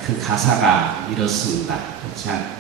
그 가사가 이렇습니다.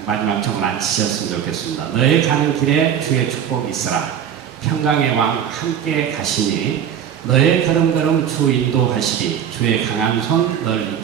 마지막 점을 안 치셨으면 좋겠습니다. 너의 가는 길에 주의 축복이 있으라. 평강의 왕 함께 가시니 너의 걸음걸음 주 인도하시리. 주의 강한 손 널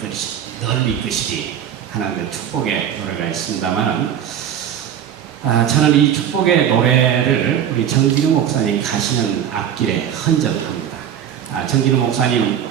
이끄시리 하는 그 축복의 노래가 있습니다만은 저는 이 축복의 노래를 우리 정진우 목사님 가시는 앞길에 헌정합니다. 정진우 목사님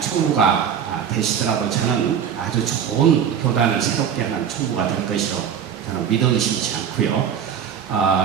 총무가 되시더라도 저는 아주 좋은 교단을 새롭게 하는 총무가 될 것이로 저는 믿어 의심치 않고요.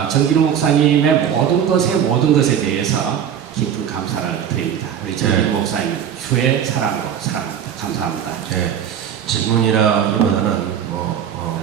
정진우 목사님의 모든 것에 대해서 깊은 감사를 드립니다. 우리 정진우 목사님 주의 사랑으로 사랑합니다. 감사합니다. 네, 질문이라기보다는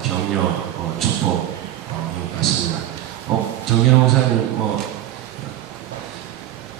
격려, 축복 같습니다. 정진우 목사님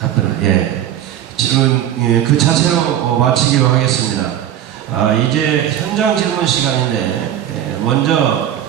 답변을 질문 그 자체로 마치기로 하겠습니다. 이제 현장 질문 시간인데 먼저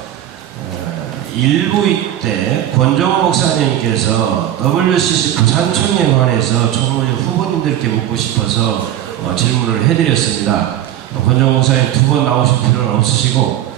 1부 때 권정호 목사님께서 WCC 부산총회에 관해서 총무진 후보님들께 묻고 싶어서 질문을 해드렸습니다. 권정호 목사님 두 번 나오실 필요는 없으시고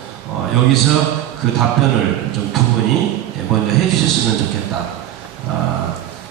여기서 그 답변을 좀 두 분이 먼저 해주셨으면 좋겠다.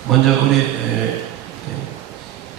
먼저 우리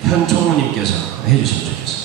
현 총무님께서 해주시면 좋겠습니다.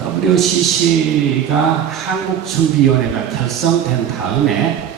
WCC가 한국준비위원회가 결성된 다음에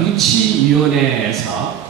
유치위원회에서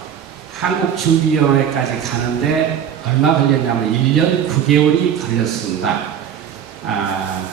한국준비위원회까지 가는데 얼마 걸렸냐면 1년 9개월이 걸렸습니다.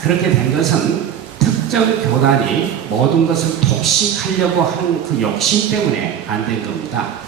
그렇게 된 것은 특정 교단이 모든 것을 독식하려고 한 그 욕심 때문에 안 된 겁니다.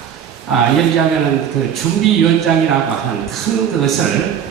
예를 들자면 그 준비위원장이라고 하는 큰 것을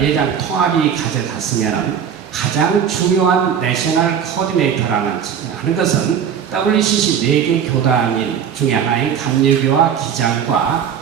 예장 통합이 가져갔으면 가장 중요한 내셔널 코디네이터라는 하는 것은 WCC 4개 교단인 중에 하나인 감리교와 기장과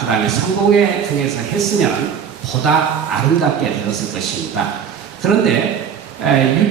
그 다음에 성공회 중에서 했으면 보다 아름답게 되었을 것입니다. 그런데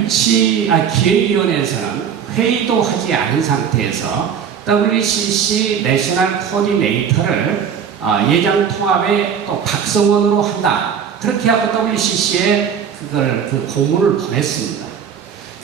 기획위원회에서는 회의도 하지 않은 상태에서 WCC 내셔널 코디네이터를 예장 통합에 또 박성원으로 한다. 그렇게 하고 WCC에 그 공문을 보냈습니다.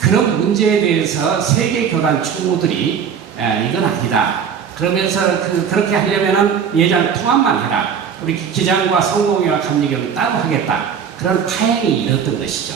그런 문제에 대해서 세계 교단 총무들이 이건 아니다. 그러면서 그렇게 하려면은 예장 통합만 해라. 우리 기장과 성공회와 감리교는 따로 하겠다. 그런 파행이 일었던 것이죠.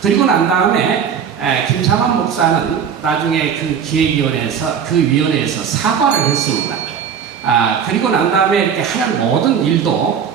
그리고 난 다음에 김상환 목사는 나중에 그 기획위원회에서 그 위원회에서 사과를 했습니다. 그리고 난 다음에 이렇게 하는 모든 일도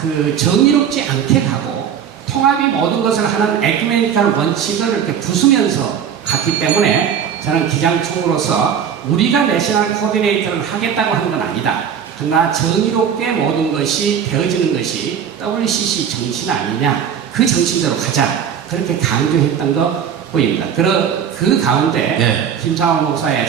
그 정의롭지 않게 가고 통합이 모든 것을 하는 에큐메니컬 원칙을 이렇게 부수면서 갔기 때문에 저는 기장총으로서 우리가 내셔널 코디네이터를 하겠다고 하는 건 아니다. 그러나 정의롭게 모든 것이 되어지는 것이 WCC 정신 아니냐. 그 정신대로 가자. 그렇게 강조했던 거 보입니다. 그 가운데 예. 김상원 목사의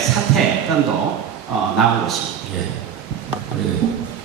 사퇴 건도 나온 것입니다. 예.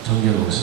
정재로 목사.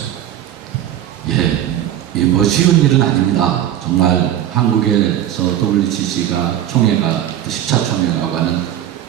예, 이 뭐 쉬운 일은 아닙니다. 정말 한국에서 WCC가 총회가 10차 총회라고 하는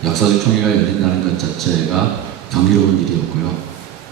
역사적 총회가 열린다는 것 자체가 경이로운 일이었고요.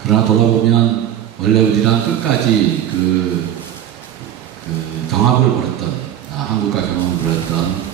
그러나 돌아보면 원래 우리랑 끝까지 그 경합을 벌였던 한국과 경험을 벌였던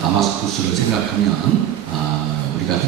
다마스쿠스를 생각하면 우리가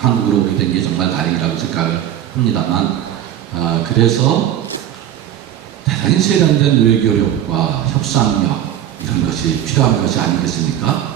한국으로 오게 된 게 정말 다행이라고 생각을 합니다만 그래서 대단히 세련된 외교력과 협상력 이런 것이 필요한 것이 아니겠습니까?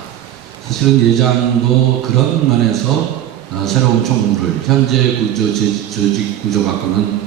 사실은 예장도 그런 면에서 새로운 총무를 현재 구조, 조직 구조 갖고는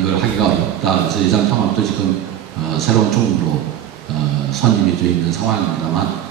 이걸 하기가 어렵다. 그래서 예장 통합도 지금 새로운 총무로 선임이 되어 있는 상황입니다만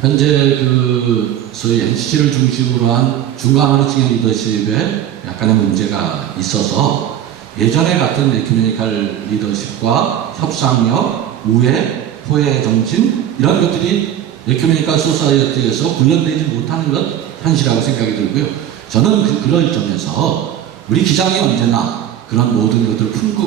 현재 그 소위 NCC를 중심으로 한 중간 층의 리더십에 약간의 문제가 있어서 예전에 같은 에큐메니컬 리더십과 협상력, 우애, 호혜 정신 이런 것들이 에큐메니컬 소사이어티에서 훈련되지 못하는 것 현실이라고 생각이 들고요. 저는 그럴 점에서 우리 기장이 언제나 그런 모든 것들을 품고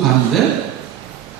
가는데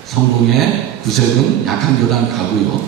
성공의 구색은 약한 교단 가고요.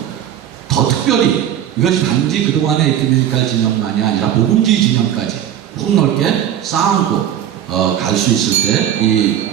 더 특별히 이것이 단지 그동안의 에큐메니컬 진영만이 아니라 복음주의 진영까지 폭넓게 쌓고 갈 수 있을 때 이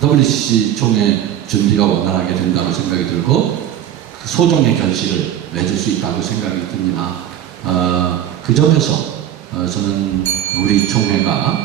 WCC 총회 준비가 원활하게 된다고 생각이 들고 소정의 결실을 맺을 수 있다고 생각이 듭니다. 그 점에서 저는 우리 총회가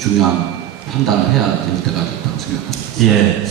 중요한 판단을 해야 될 때가 됐다고 생각합니다. 예.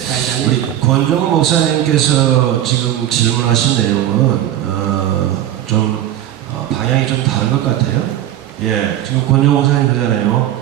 우리 권종호 목사님께서 지금 질문하신 내용은 좀 방향이 좀 다른 것 같아요. 예. 지금 권종호 목사님 그러잖아요.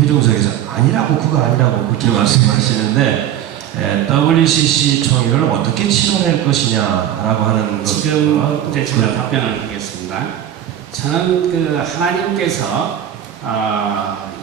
회중석에서 아니라고 그거 아니라고 그렇게 말씀하시는데 WCC 총회를 어떻게 치러낼 것이냐라고 하는 지금 이제 제가 답변을 하겠습니다. 저는 그 하나님께서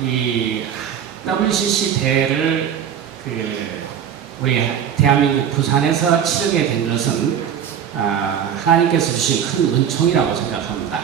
이 WCC 대회를 우리 대한민국 부산에서 치르게 된 것은 하나님께서 주신 큰 은총이라고 생각합니다.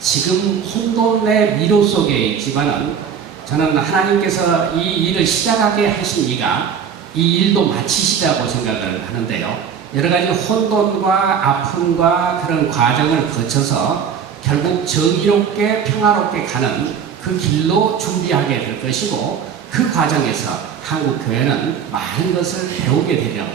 지금 혼돈의 미로 속에 있지만은 저는 하나님께서 이 일을 시작하게 하신 이가 이 일도 마치시라고 생각을 하는데요. 여러 가지 혼돈과 아픔과 그런 과정을 거쳐서 결국 정의롭게 평화롭게 가는 그 길로 준비하게 될 것이고 그 과정에서 한국 교회는 많은 것을 배우게 되리라고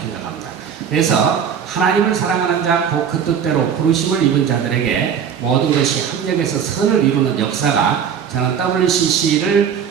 생각합니다. 그래서 하나님을 사랑하는 자, 곧 그 뜻대로 부르심을 입은 자들에게 모든 것이 합력해서 선을 이루는 역사가 저는 WCC를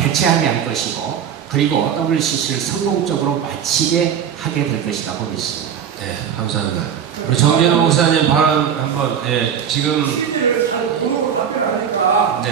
개최하게 할 것이고 그리고 WCC를 성공적으로 마치게 하게 될 것이라고 믿습니다. 네, 감사합니다. 우리 정재로 목사님 발언 한번 지금 시대를 잘 모르고 답변하니까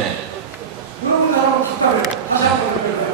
여러분 사람은 답변을 다시 한번 해볼까요?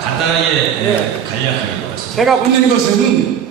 간단하게 간략하게 말씀. 제가 묻는 것은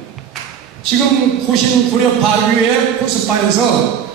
지금 고신 구력 발휘의 코스파에서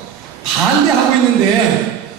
반대하고 있는데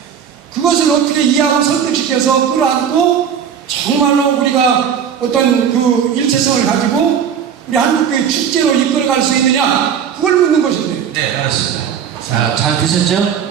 그것을 어떻게 이해하고 설득시켜서 끌어안고 정말로 우리가 어떤 그 일체성을 가지고 우리 한국교회 축제로 이끌어갈 수 있느냐 그걸 묻는 것인데. 네, 알았습니다. 자, 잘 드셨죠?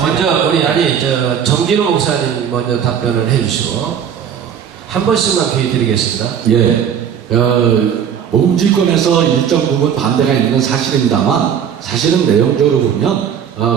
먼저 우리 정진호 목사님 먼저 답변을 해주시고 한 번씩만 기회 드리겠습니다. 예, 복음주의권에서 일정 부분 반대가 있는 건 사실입니다만 사실은 내용적으로 보면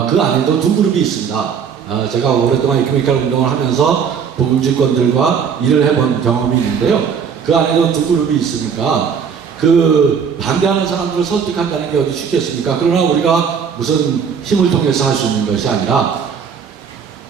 그 안에도 두 그룹이 있습니다. 제가 오랫동안 에큐메니컬 운동을 하면서 복음주의권들과 일을 해본 경험이 있는데요. 그 안에도 두 그룹이 있으니까 그 반대하는 사람들을 설득한다는 게 어디 쉽겠습니까? 그러나 우리가 무슨 힘을 통해서 할 수 있는 것이 아니라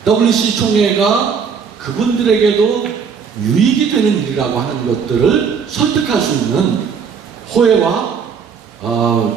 WC 총회가 그분들에게도 유익이 되는 일이라고 하는 것들을 설득할 수 있는 호혜와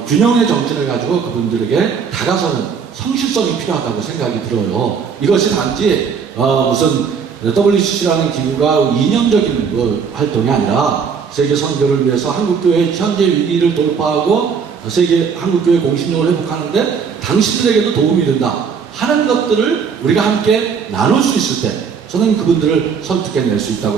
균형의 정신을 가지고 그분들에게 다가서는 성실성이 필요하다고 생각이 들어요. 이것이 단지 무슨 WCC라는 기구가 이념적인 활동이 아니라 세계 선교를 위해서 한국교회의 현재 위기를 돌파하고 세계 한국교회 공신력을 회복하는데 당신들에게도 도움이 된다 하는 것들을 우리가 함께 나눌 수 있을 때 저는 그분들을 설득해낼 수 있다고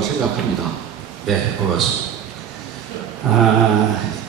생각합니다. 네, 고맙습니다.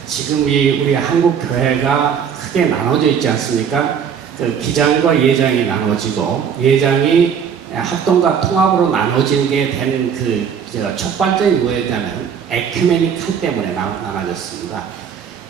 지금 우리 한국 교회가 크게 나눠져 있지 않습니까? 그 기장과 예장이 나눠지고 예장이 합동과 통합으로 나눠지는 게 된 촉발적인 뭐였냐면 에큐메닉할 때문에 나눠졌습니다.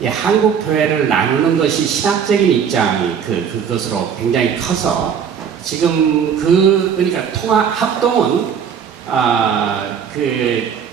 한국 교회를 나누는 것이 신학적인 입장이 그것으로 굉장히 커서 지금 그러니까 합동은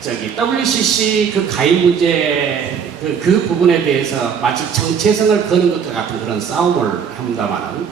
WCC 그 가입 문제 그 부분에 대해서 마치 정체성을 거는 것과 같은 그런 싸움을 합니다만은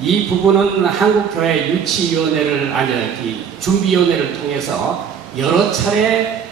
이 부분은 한국교회 유치위원회를 준비위원회를 통해서 여러 차례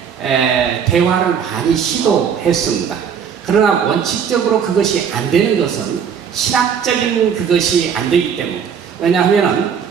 대화를 많이 시도했습니다. 그러나 원칙적으로 그것이 안 되는 것은 신학적인 그것이 안 되기 때문에 왜냐하면은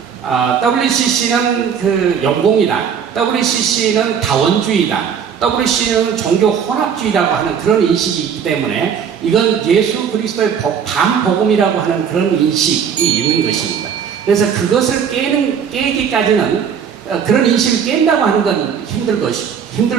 WCC는 그 연공이다. WCC는 다원주의다. WCC는 종교 혼합주의라고 하는 그런 인식이 있기 때문에 이건 예수 그리스도의 반복음이라고 하는 그런 인식이 있는 것입니다. 그래서 그것을 깨기까지는 그런 인식을 깬다고 하는 건 힘들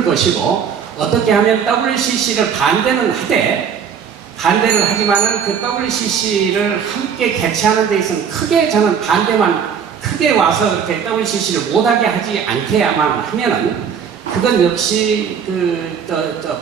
것이고 어떻게 하면 WCC를 반대를 하지만은 그 WCC를 함께 개최하는 데 있어서는 저는 크게 와서 이렇게 WCC를 못하게 하지 않게야만 하면은 그건 역시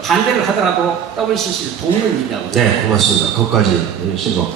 반대를 하더라도 WCC를 돕는 일이라고. 네, 고맙습니다. 그것까지 해주시고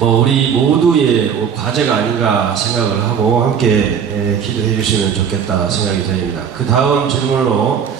우리 모두의 과제가 아닌가 생각을 하고 함께 기도해 주시면 좋겠다 생각이 드립니다. 그 다음 질문으로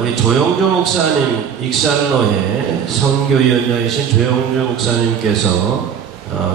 우리 조영주 목사님, 익산로회 선교위원장이신 조영주 목사님께서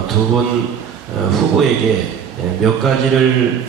두 분 후보에게 몇 가지를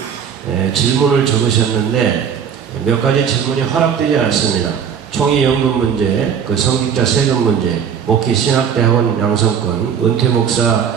질문을 적으셨는데 몇 가지 질문이 허락되지 않습니다. 총회연금 문제, 성직자 세금 문제, 목회 신학대학원 양성권, 은퇴 목사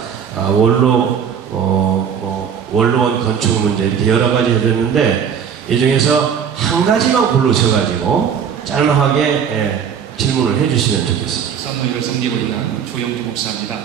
원로원 건축 문제 이렇게 여러 가지 해줬는데 이 중에서 한 가지만 고르셔가지고 짤막하게 질문을 해주시면 좋겠습니다. 익산로회를 섬기고 있는 조영주 목사입니다.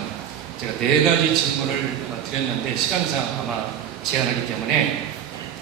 제가 4가지 질문을 드렸는데 시간상 아마 제한하기 때문에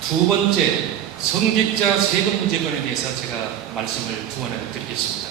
두 번째 성직자 세금 문제권에 대해서 제가 말씀을 두 번 드리겠습니다.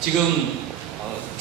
지금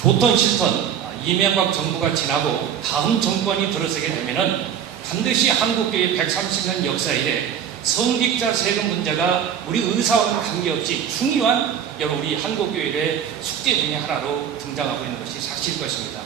좋던 싫던 이명박 정부가 지나고 다음 정권이 들어서게 되면은 반드시 한국교회 130년 역사 이래 성직자 세금 문제가 우리 의사와는 관계없이 중요한 우리 한국교회의 숙제 중에 하나로 등장하고 있는 것이 사실일 것입니다.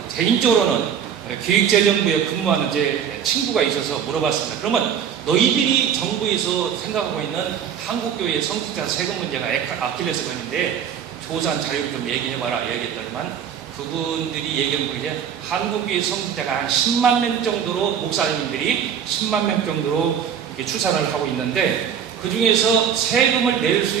개인적으로는 기획재정부에 근무하는 제 친구가 있어서 물어봤습니다. 그러면 너희들이 정부에서 생각하고 있는 한국교회의 성직자 세금 문제가 아킬레스건인데 조사한 자료를 좀 얘기해봐라 얘기했더니만 그분들이 얘기한 거 이제 한국교회 성직자가 한 10만 명 정도로 목사님들이 10만 명 정도로 이렇게 추산을 하고 있는데 그 중에서 세금을 낼 수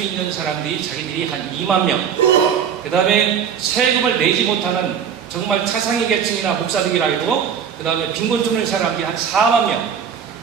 있는 사람들이 자기들이 한 2만 명, 그 다음에 세금을 내지 못하는 정말 차상위 계층이나 목사들이라 해도 그 다음에 빈곤 주는 사람들이 한 4만 명,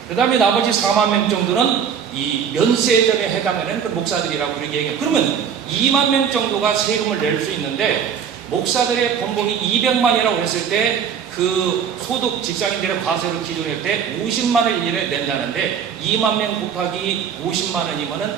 그 다음에 나머지 4만 명 정도는 이 면세점에 해당하는 그 목사들이라고 이렇게 얘기해요. 그러면 2만 명 정도가 세금을 낼 수 있는데 목사들의 연봉이 200만이라고 했을 때 그 소득 직장인들의 과세를 기준으로 할 때 50만 원 1년에 낸다는데 2만 명 곱하기 50만 원이면은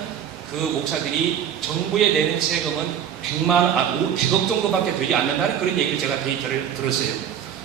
그 목사들이 정부에 내는 세금은 100억 정도밖에 되지 않는다는 그런 얘기를 제가 데이터를 들었어요.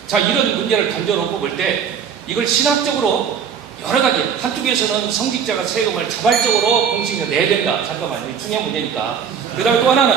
자, 이런 문제를 던져놓고 볼 때 이걸 신학적으로 여러 가지 한쪽에서는 성직자가 세금을 자발적으로 공식에 내야 된다. 잠깐만요. 중요한 문제니까. 그 다음에 또 하나는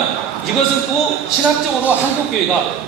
이것은 또 신학적으로 한국교회가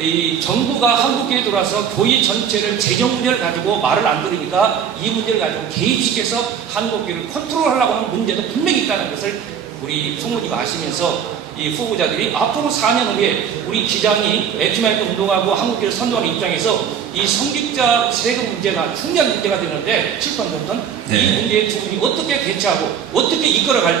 이 정부가 한국교회에 들어와서 교회 전체를 재정 문제를 가지고 말을 안 들으니까 이 문제를 가지고 개입시켜서 한국교회를 컨트롤하려고 하는 문제도 분명히 있다는 것을 우리 부모님 아시면서 이 후보자들이 앞으로 4년 후에 우리 기장이 에큐메니컬 운동하고 한국교회를 선도하는 입장에서 이 성직자 세금 문제가 중요한 문제가 되는데 7번부터는 이 문제에 두 분이 어떻게 대처하고 어떻게 이끌어갈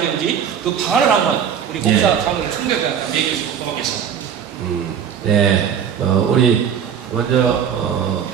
건지 그 방안을 한번 우리 목사 장로를 총대장한테 얘기해 주시면 고맙겠습니다. 네, 우리 먼저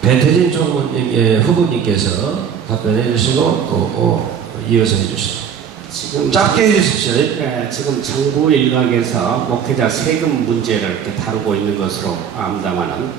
배태진 총무님 후보님께서 답변해 주시고 또 이어서 해 주시죠. 지금 짧게 해주십시오. 네, 지금 정부 일각에서 목회자 세금 문제를 이렇게 다루고 있는 것으로 압니다만은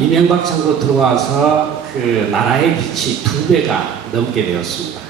이명박 정부 들어와서 그 나라의 빚이 2배가 넘게 되었습니다.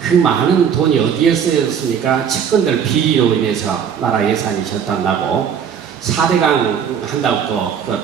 그 많은 돈이 어디에 쓰였습니까? 측근들 비리로 인해서 나라 예산이 절단나고 4대강 한다고 그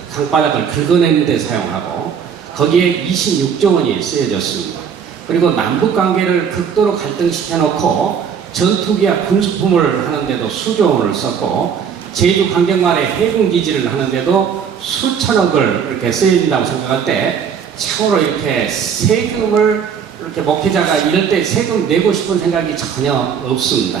땅바닥을 긁어내는 데 사용하고 거기에 26조 원이 쓰여졌습니다. 그리고 남북관계를 극도로 갈등시켜 놓고 전투기와 군수품을 하는데도 수조 원을 썼고 제주 강정마을에 해군기지를 하는데도 수천억을 이렇게 쓰여진다고 생각할 때 참으로 이렇게 세금을 이렇게 목회자가 이럴 때 세금 내고 싶은 생각이 전혀 없습니다.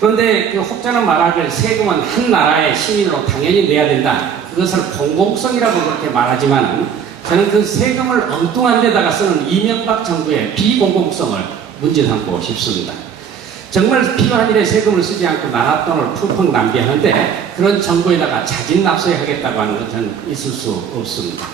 그런데 그 혹자는 말하길 세금은 한 나라의 시민으로 당연히 내야 된다. 그것을 공공성이라고 그렇게 말하지만은 저는 그 세금을 엉뚱한 데다가 쓰는 이명박 정부의 비공공성을 문제 삼고 싶습니다. 정말 필요한 일에 세금을 쓰지 않고 나라 돈을 푹푹 낭비하는데 그런 정부에다가 자진 납세하겠다고 하는 건 저는 있을 수 없습니다.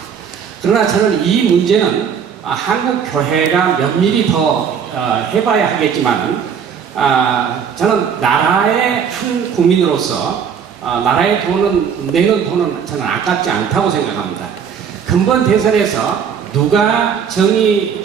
그러나 저는 이 문제는 한국 교회가 면밀히 더 해봐야 하겠지만 저는 나라의 한 국민으로서 나라의 돈은 내는 돈은 저는 아깝지 않다고 생각합니다. 근본 대선에서 누가 정의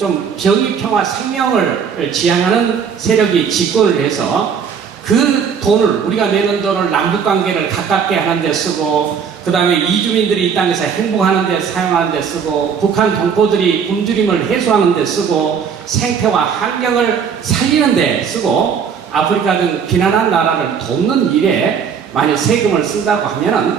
평화 생명을 지향하는 세력이 집권을 해서 그 돈을 우리가 내는 돈을 남북관계를 가깝게 하는 데 쓰고 그 다음에 이주민들이 이 땅에서 행복하는 데 사용하는 데 쓰고 북한 동포들이 굶주림을 해소하는 데 쓰고 생태와 환경을 살리는 데 쓰고 아프리카 등 비난한 나라를 돕는 일에 만약 세금을 쓴다고 하면은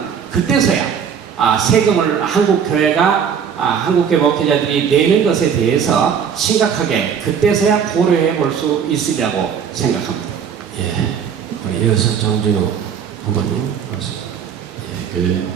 그때서야 세금을 한국교회 목회자들이 내는 것에 대해서 심각하게 그때서야 고려해 볼 수 있으리라고 생각합니다. 예, 우리 이어서 정진우 후보님 말씀. 그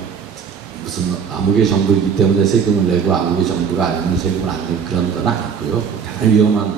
무슨 암흑의 정부이기 때문에 세금을 내고 암흑의 정부가 아니면 세금을 안 내고 그런 건 아니고요. 다른 위험한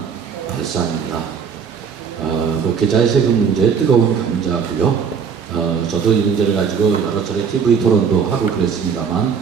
발상입니다. 목회자의 세금 문제에 뜨거운 감자고요. 저도 이 문제를 가지고 여러 차례 TV 토론도 하고 그랬습니다만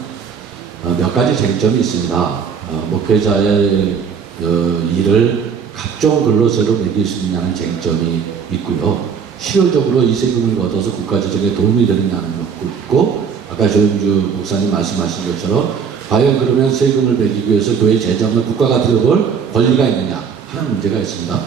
몇 가지 쟁점이 있습니다. 목회자의 일을 각종 근로세로 매길 수 있냐는 쟁점이 있고요. 실효적으로 이 세금을 얻어서 국가 재정에 도움이 되느냐는 것도 있고 아까 조영주 목사님 말씀하신 것처럼 과연 그러면 세금을 매기기 위해서 교회 재정을 국가가 들어볼 권리가 있느냐 하는 문제가 있습니다.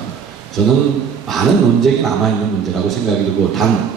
저는 많은 논쟁이 남아있는 문제라고 생각이 들고 단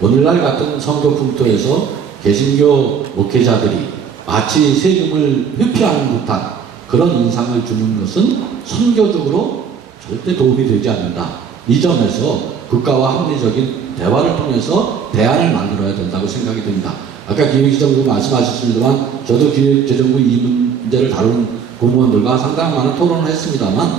오늘날 같은 선거 풍토에서 개신교 목회자들이 마치 세금을 회피하는 듯한 그런 인상을 주는 것은 선교적으로 절대 도움이 되지 않는다. 이 점에서 국가와 합리적인 대화를 통해서 대안을 만들어야 된다고 생각이 듭니다. 아까 기획재정부 말씀하셨습니다만 저도 기획재정부 이 문제를 다루는 공무원들과 상당히 많은 토론을 했습니다만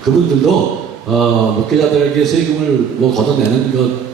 그분들도 목회자들에게 세금을 걷어내는 것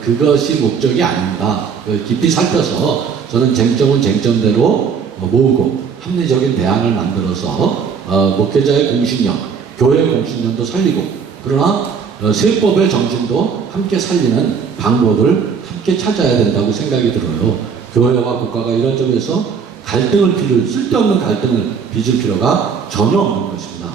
그것이 목적이 아닙니다. 깊이 살펴서 저는 쟁점은 쟁점대로 모으고 합리적인 대안을 만들어서 목회자의 공신력, 교회의 공신력도 살리고 그러나 세법의 정신도 함께 살리는 방법을 함께 찾아야 된다고 생각이 들어요. 교회와 국가가 이런 점에서 쓸데없는 갈등을 빚을 필요가 전혀 없는 것입니다.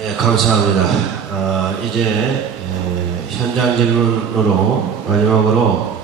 예, 감사합니다. 이제 현장 질문으로 마지막으로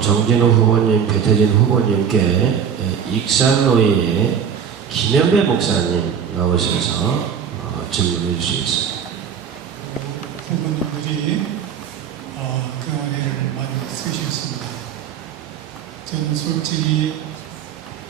정진우 후보님, 배태진 후보님께 익산노예의 김현배 목사님 나오셔서 질문해 주시겠습니다. 후보님들이 경안회를 많이 쓰셨습니다. 저는 솔직히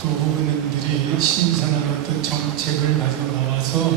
두 후보님들이 신선한 어떤 정책을 가지고 나와서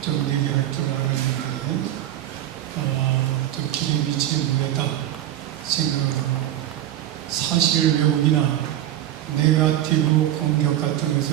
좀 얘기할 줄 알았는데 좀 길이 미치지 못했다 생각하고 사실 왜곡이나 네거티브 공격 같은 것은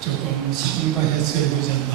조금 삼가했어야 되지 않나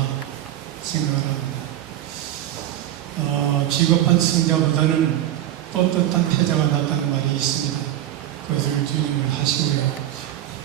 생각을 합니다. 비겁한 승자보다는 떳떳한 패자가 낫다는 말이 있습니다. 그것을 주님을 하시고요.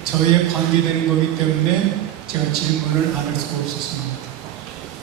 저에 관계되는 거기 때문에 제가 질문을 안 할 수가 없었습니다.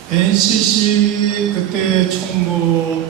NCC 그때 총무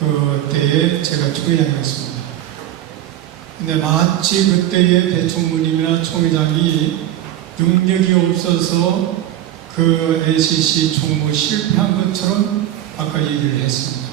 그때에 제가 총회장이었습니다. 근데 마치 그때의 배총무님이나 총회장이 능력이 없어서 그 ACC 총무 실패한 것처럼 아까 얘기를 했습니다.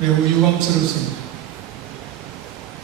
매우 유감스럽습니다.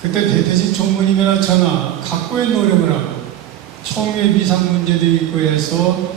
그때 배태진 총무님이나 저나 각고의 노력을 하고 총회 비상 문제도 있고 해서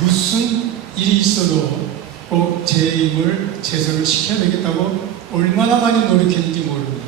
무슨 일이 있어도 꼭 제 임을 제소를 시켜야 되겠다고 얼마나 많이 노력했는지 모릅니다.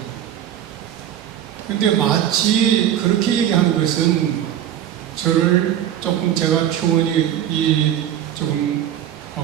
근데 마치 그렇게 얘기하는 것은 저를 조금 제가 표현이 조금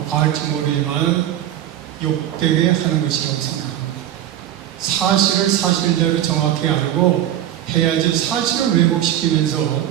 과할지 모르지만 욕되게 하는 것이라고 생각합니다. 사실을 사실대로 정확히 알고 해야지 사실을 왜곡시키면서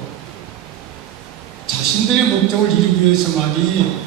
자신들의 목적을 이루기 위해서만이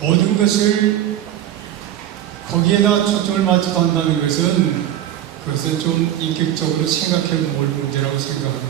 모든 것을 거기에다 초점을 맞춰서 한다는 것은 그것은 좀 인격적으로 생각해 볼 문제라고 생각합니다.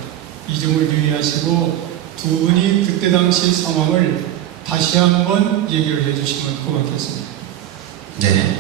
이 점을 유의하시고 두 분이 그때 당시 상황을 다시 한번 얘기를 해주시면 고맙겠습니다. 네.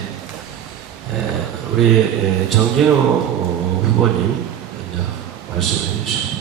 우리 정진호 후보님 먼저 말씀해 주시죠.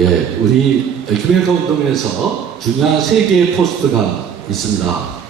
예, 우리 에큐메니카 운동에서 중요한 3개의 포스트가 있습니다.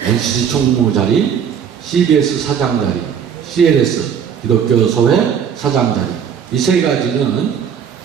NCC 총무 자리, CBS 사장 자리, CLS 기독교 소회 사장 자리. 이 3가지는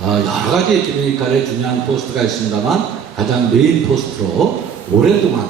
여러 가지 에큐메니칼에 중요한 포스트가 있습니다만 가장 메인 포스트로 오랫동안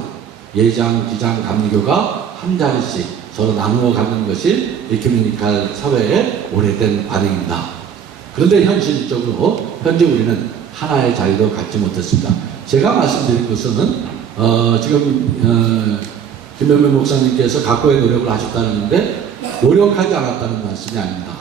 예장, 기장, 감리교가 한 자리씩 서로 나누어 가는 것이 에큐메니칼 사회의 오래된 관행입니다. 그런데 현실적으로 현재 우리는 하나의 자리도 갖지 못했습니다. 제가 말씀드린 것은 지금 김명배 목사님께서 각고의 노력을 하셨다는데 노력하지 않았다는 말씀이 아닙니다.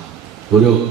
노력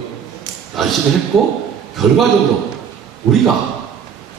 열심히 했고 결과적으로 우리가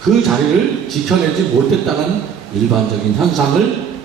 그 자리를 지켜내지 못했다는 일반적인 현상을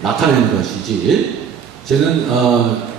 나타내는 것이지 저는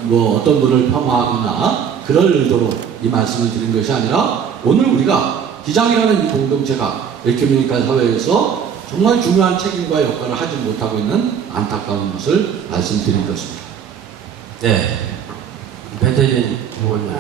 뭐 어떤 분을 폄하하거나 그럴 의도로 이 말씀을 드린 것이 아니라 오늘 우리가 기장이라는 이 공동체가 에큐메니칼 사회에서 정말 중요한 책임과 역할을 하지 못하고 있는 안타까운 것을 말씀드린 것입니다. 네. 배태진 후보님.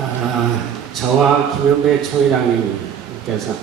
저와 김현배 총회장님께서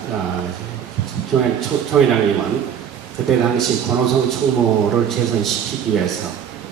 총회장님은 그때 당시 권오성 총무를 재선시키기 위해서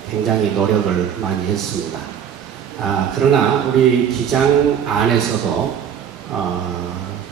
굉장히 노력을 많이 했습니다. 그러나 우리 기장 안에서도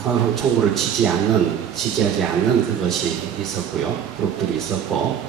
권오성 총무를 지지하지 않는 그것이 있었고요. 그룹들이 있었고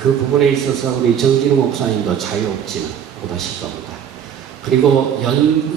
그 부분에 있어서 우리 정진우 목사님도 자유 없지는 못하실 겁니다. 그리고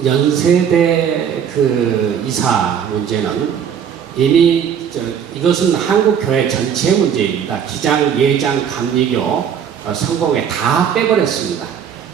연세대 그 이사 문제는 이미 이것은 한국교회 전체 문제입니다. 기장, 예장, 감리교 성공에 다 빼버렸습니다.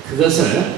그것을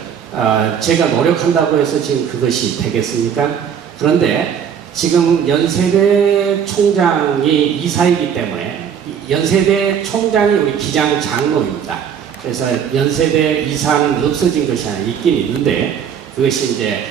제가 노력한다고 해서 지금 그것이 되겠습니까? 그런데 지금 연세대 총장이 이사이기 때문에 연세대 총장이 우리 기장 장로입니다. 그래서 연세대 이사는 없어진 것이 아니라 있긴 있는데 그것이 이제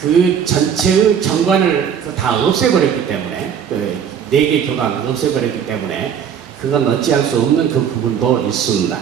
그 전체의 정관을 다 없애버렸기 때문에 그 4개 교단을 없애버렸기 때문에 그건 어찌할 수 없는 그 부분도 있습니다.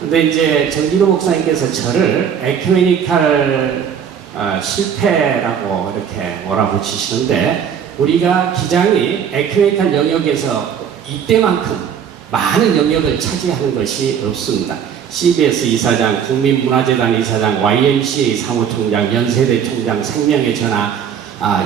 근데 이제 정진호 목사님께서 저를 에큐메니칼 실패라고 이렇게 몰아붙이시는데 우리가 기장이 에큐메니칼 영역에서 이때만큼 많은 영역을 차지하는 것이 없습니다. CBS 이사장, 국민문화재단 이사장, YMCA 사무총장, 연세대 총장, 생명의 전화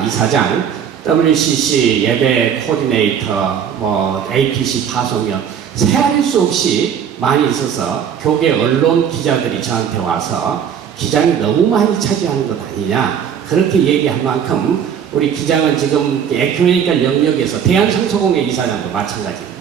이사장, WCC 예배 코디네이터, 뭐 APC 파송위원 세할 수 없이 많이 있어서 교계 언론 기자들이 저한테 와서 기장이 너무 많이 차지하는 것 아니냐 그렇게 얘기한 만큼 우리 기장은 지금 에큐메니칼 영역에서 대한성소공회 이사장도 마찬가지입니다.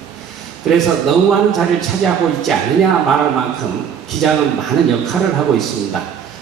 그래서 너무 많은 자리를 차지하고 있지 않느냐 말할 만큼 기장은 많은 역할을 하고 있습니다.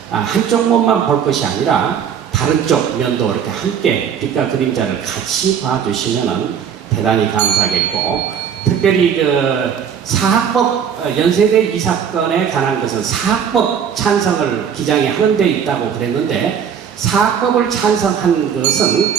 한쪽 면만 볼 것이 아니라 다른 쪽 면도 이렇게 함께 빛과 그림자를 같이 봐주시면 대단히 감사하겠고 특별히 그 사학법 연세대 이 사건에 관한 것은 사학법 찬성을 기장이 하는 데 있다고 그랬는데 사학법을 찬성한 것은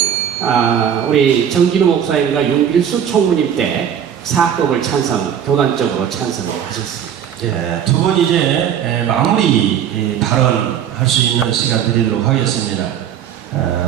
우리 정진우 목사님과 윤길수 총무님 때 사학법을 교단적으로 찬성을 하셨습니다. 예, 두 분 이제 마무리 발언할 수 있는 시간 드리도록 하겠습니다.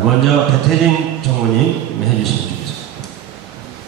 먼저 배태진 총무님 해주시면 좋겠습니다.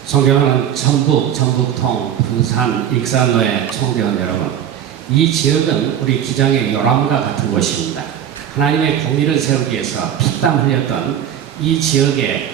존경하는 전북, 전북통, 군산, 익산로의 총대원 여러분, 이 지역은 우리 기장의 요람과 같은 곳입니다. 하나님의 공의를 세우기 위해서 피땀 흘렸던 이 지역의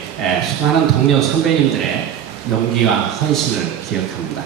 수많은 동료 선배님들의 용기와 헌신을 기억합니다.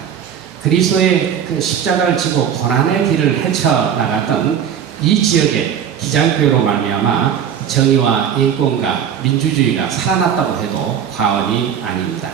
그리스도의 그 십자가를 지고 고난의 길을 헤쳐나갔던 이 지역의 기장교회로 말미암아 정의와 인권과 민주주의가 살아났다고 해도 과언이 아닙니다.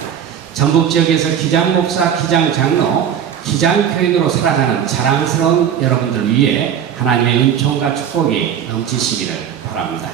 전북 지역에서 기장 목사, 기장 장로, 기장 교인으로 살아가는 자랑스러운 여러분들 위해 하나님의 은총과 축복이 넘치시기를 바랍니다.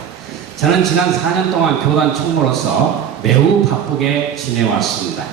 저는 지난 4년 동안 교단 총무로서 매우 바쁘게 지내왔습니다.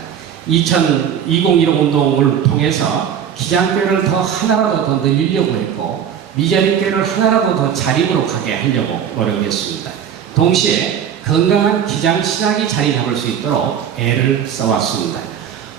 2015 운동을 통해서 기장교회를 더 하나라도 더 늘리려고 했고 미자립교회를 하나라도 더 자립으로 가게 하려고 노력했습니다. 동시에 건강한 기장 신학이 자리 잡을 수 있도록 애를 써왔습니다.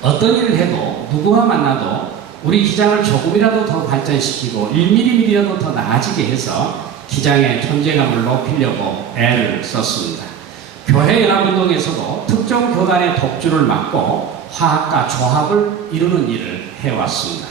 어떤 일을 해도 누구와 만나도 우리 기장을 조금이라도 더 발전시키고 1mm라도 더 나아지게 해서 기장의 존재감을 높이려고 애를 썼습니다. 교회 연합운동에서도 특정 교단의 독주를 막고 화합과 조합을 이루는 일을 해왔습니다.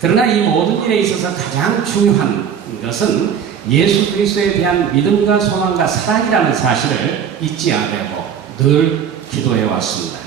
그러나 이 모든 일에 있어서 가장 중요한 것은 예수 그리스도에 대한 믿음과 소망과 사랑이라는 사실을 잊지 않으려고 늘 기도해 왔습니다.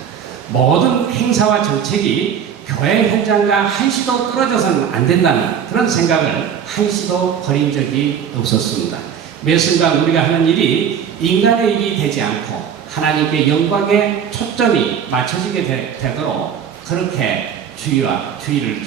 모든 행사와 정책이 교회 현장과 한시도 떨어져서는 안 된다는 그런 생각을 한시도 버린 적이 없었습니다. 매 순간 우리가 하는 일이 인간의 일이 되지 않고 하나님께 영광에 초점이 맞춰지게 되도록 그렇게 주의를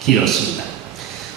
기울였습니다.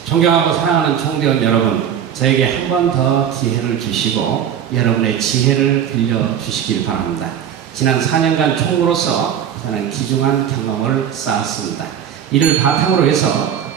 존경하고 사랑하는 총대원 여러분, 저에게 한 번 더 기회를 주시고 여러분의 지혜를 빌려주시길 바랍니다. 지난 4년간 총무로서 저는 귀중한 경험을 쌓았습니다. 이를 바탕으로 해서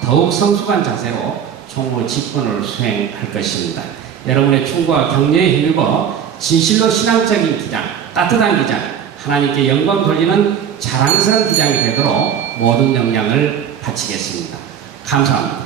더욱 성숙한 자세로 총무 직분을 수행할 것입니다. 여러분의 충고와 격려에 힘입어 진실로 신앙적인 기장, 따뜻한 기장, 하나님께 영광 돌리는 자랑스러운 기장이 되도록 모든 역량을 바치겠습니다. 감사합니다.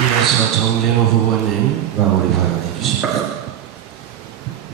이어서 정진호 후보님 마무리 발언해 주십시오.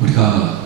우리가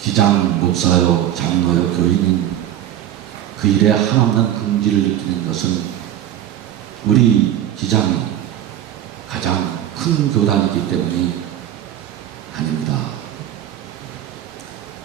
기장, 목사요, 장로요, 교인인 그 일에 한없는 긍지를 느끼는 것은 우리 기장이 가장 큰 교단이기 때문이 아닙니다.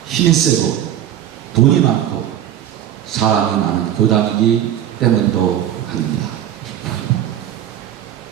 힘이 세고 돈이 많고 사람이 많은 교단이기 때문도 아닙니다.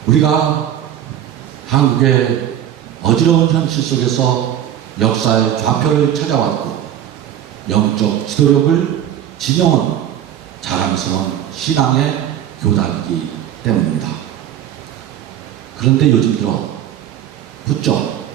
우리가 한국의 어지러운 현실 속에서 역사의 좌표를 찾아왔고 영적 지도력을 지녀온 자랑스러운 신앙의 교단이기 때문입니다. 그런데 요즘 들어 부쩍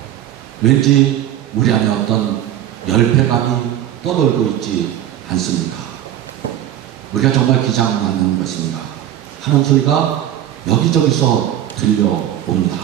왠지 우리 안에 어떤 열패감이 떠돌고 있지 않습니까? 우리가 정말 기장 맞는 것인가 하는 소리가 여기저기서 들려옵니다.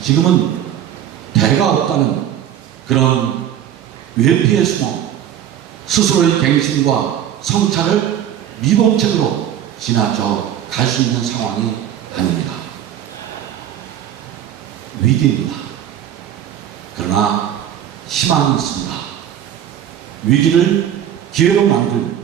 지금은 대가 없다는 그런 외피에 숨어 스스로의 갱신과 성찰을 미봉책으로 지나쳐 갈 수 있는 상황이 아닙니다. 위기입니다. 그러나 희망이 있습니다. 위기를 기회로 만들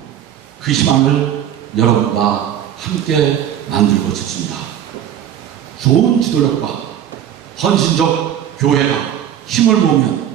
그 희망을 여러분과 함께 만들고 싶습니다. 좋은 지도력과 헌신적 교회가 힘을 모으면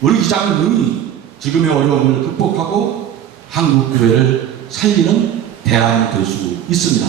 우리 기장은 능히 지금의 어려움을 극복하고 한국 교회를 살리는 대안이 될 수 있습니다.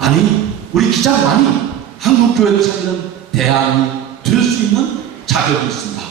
아니, 우리 기장만이 한국 교회를 살리는 대안이 될 수 있는 자격이 있습니다.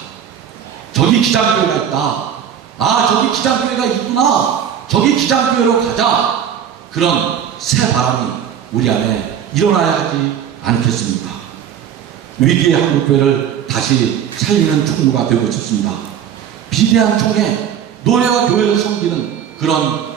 저기 기장교회가 있다. 아, 저기 기장교회가 있구나. 저기 기장교회로 가자. 그런 새 바람이 우리 안에 일어나야 하지 않겠습니까? 위기의 한국교회를 다시 살리는 총무가 되고 싶습니다. 비대한 총에 노래와 교회를 섬기는 그런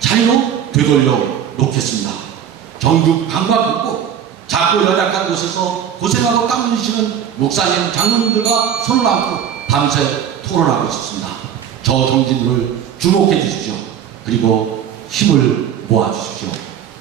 자리로 되돌려 놓겠습니다. 전국 방방곡곡 작고 연약한 곳에서 고생하고 땀 흘리시는 목사님, 장로님들과 손을 안고 밤새 토론하고 싶습니다. 저 정진우를 주목해 주십시오. 그리고 힘을 모아주십시오.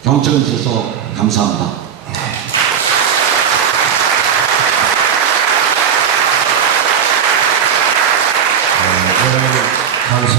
경청해 주셔서 감사합니다.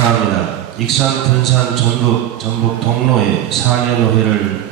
사랑합니다. 익산, 군산, 전북 동로의 4개노회를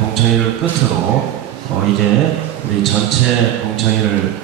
공청회를 끝으로 이제 우리 전체 공청회를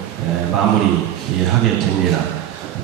마무리하게 됩니다.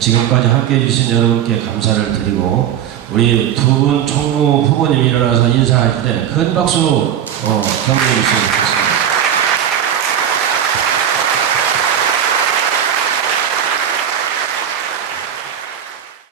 지금까지 함께해 주신 여러분께 감사를 드리고 우리 두 분 총무 후보님이 일어나서 인사할 때 큰 박수로 격려해 주시면 좋겠습니다.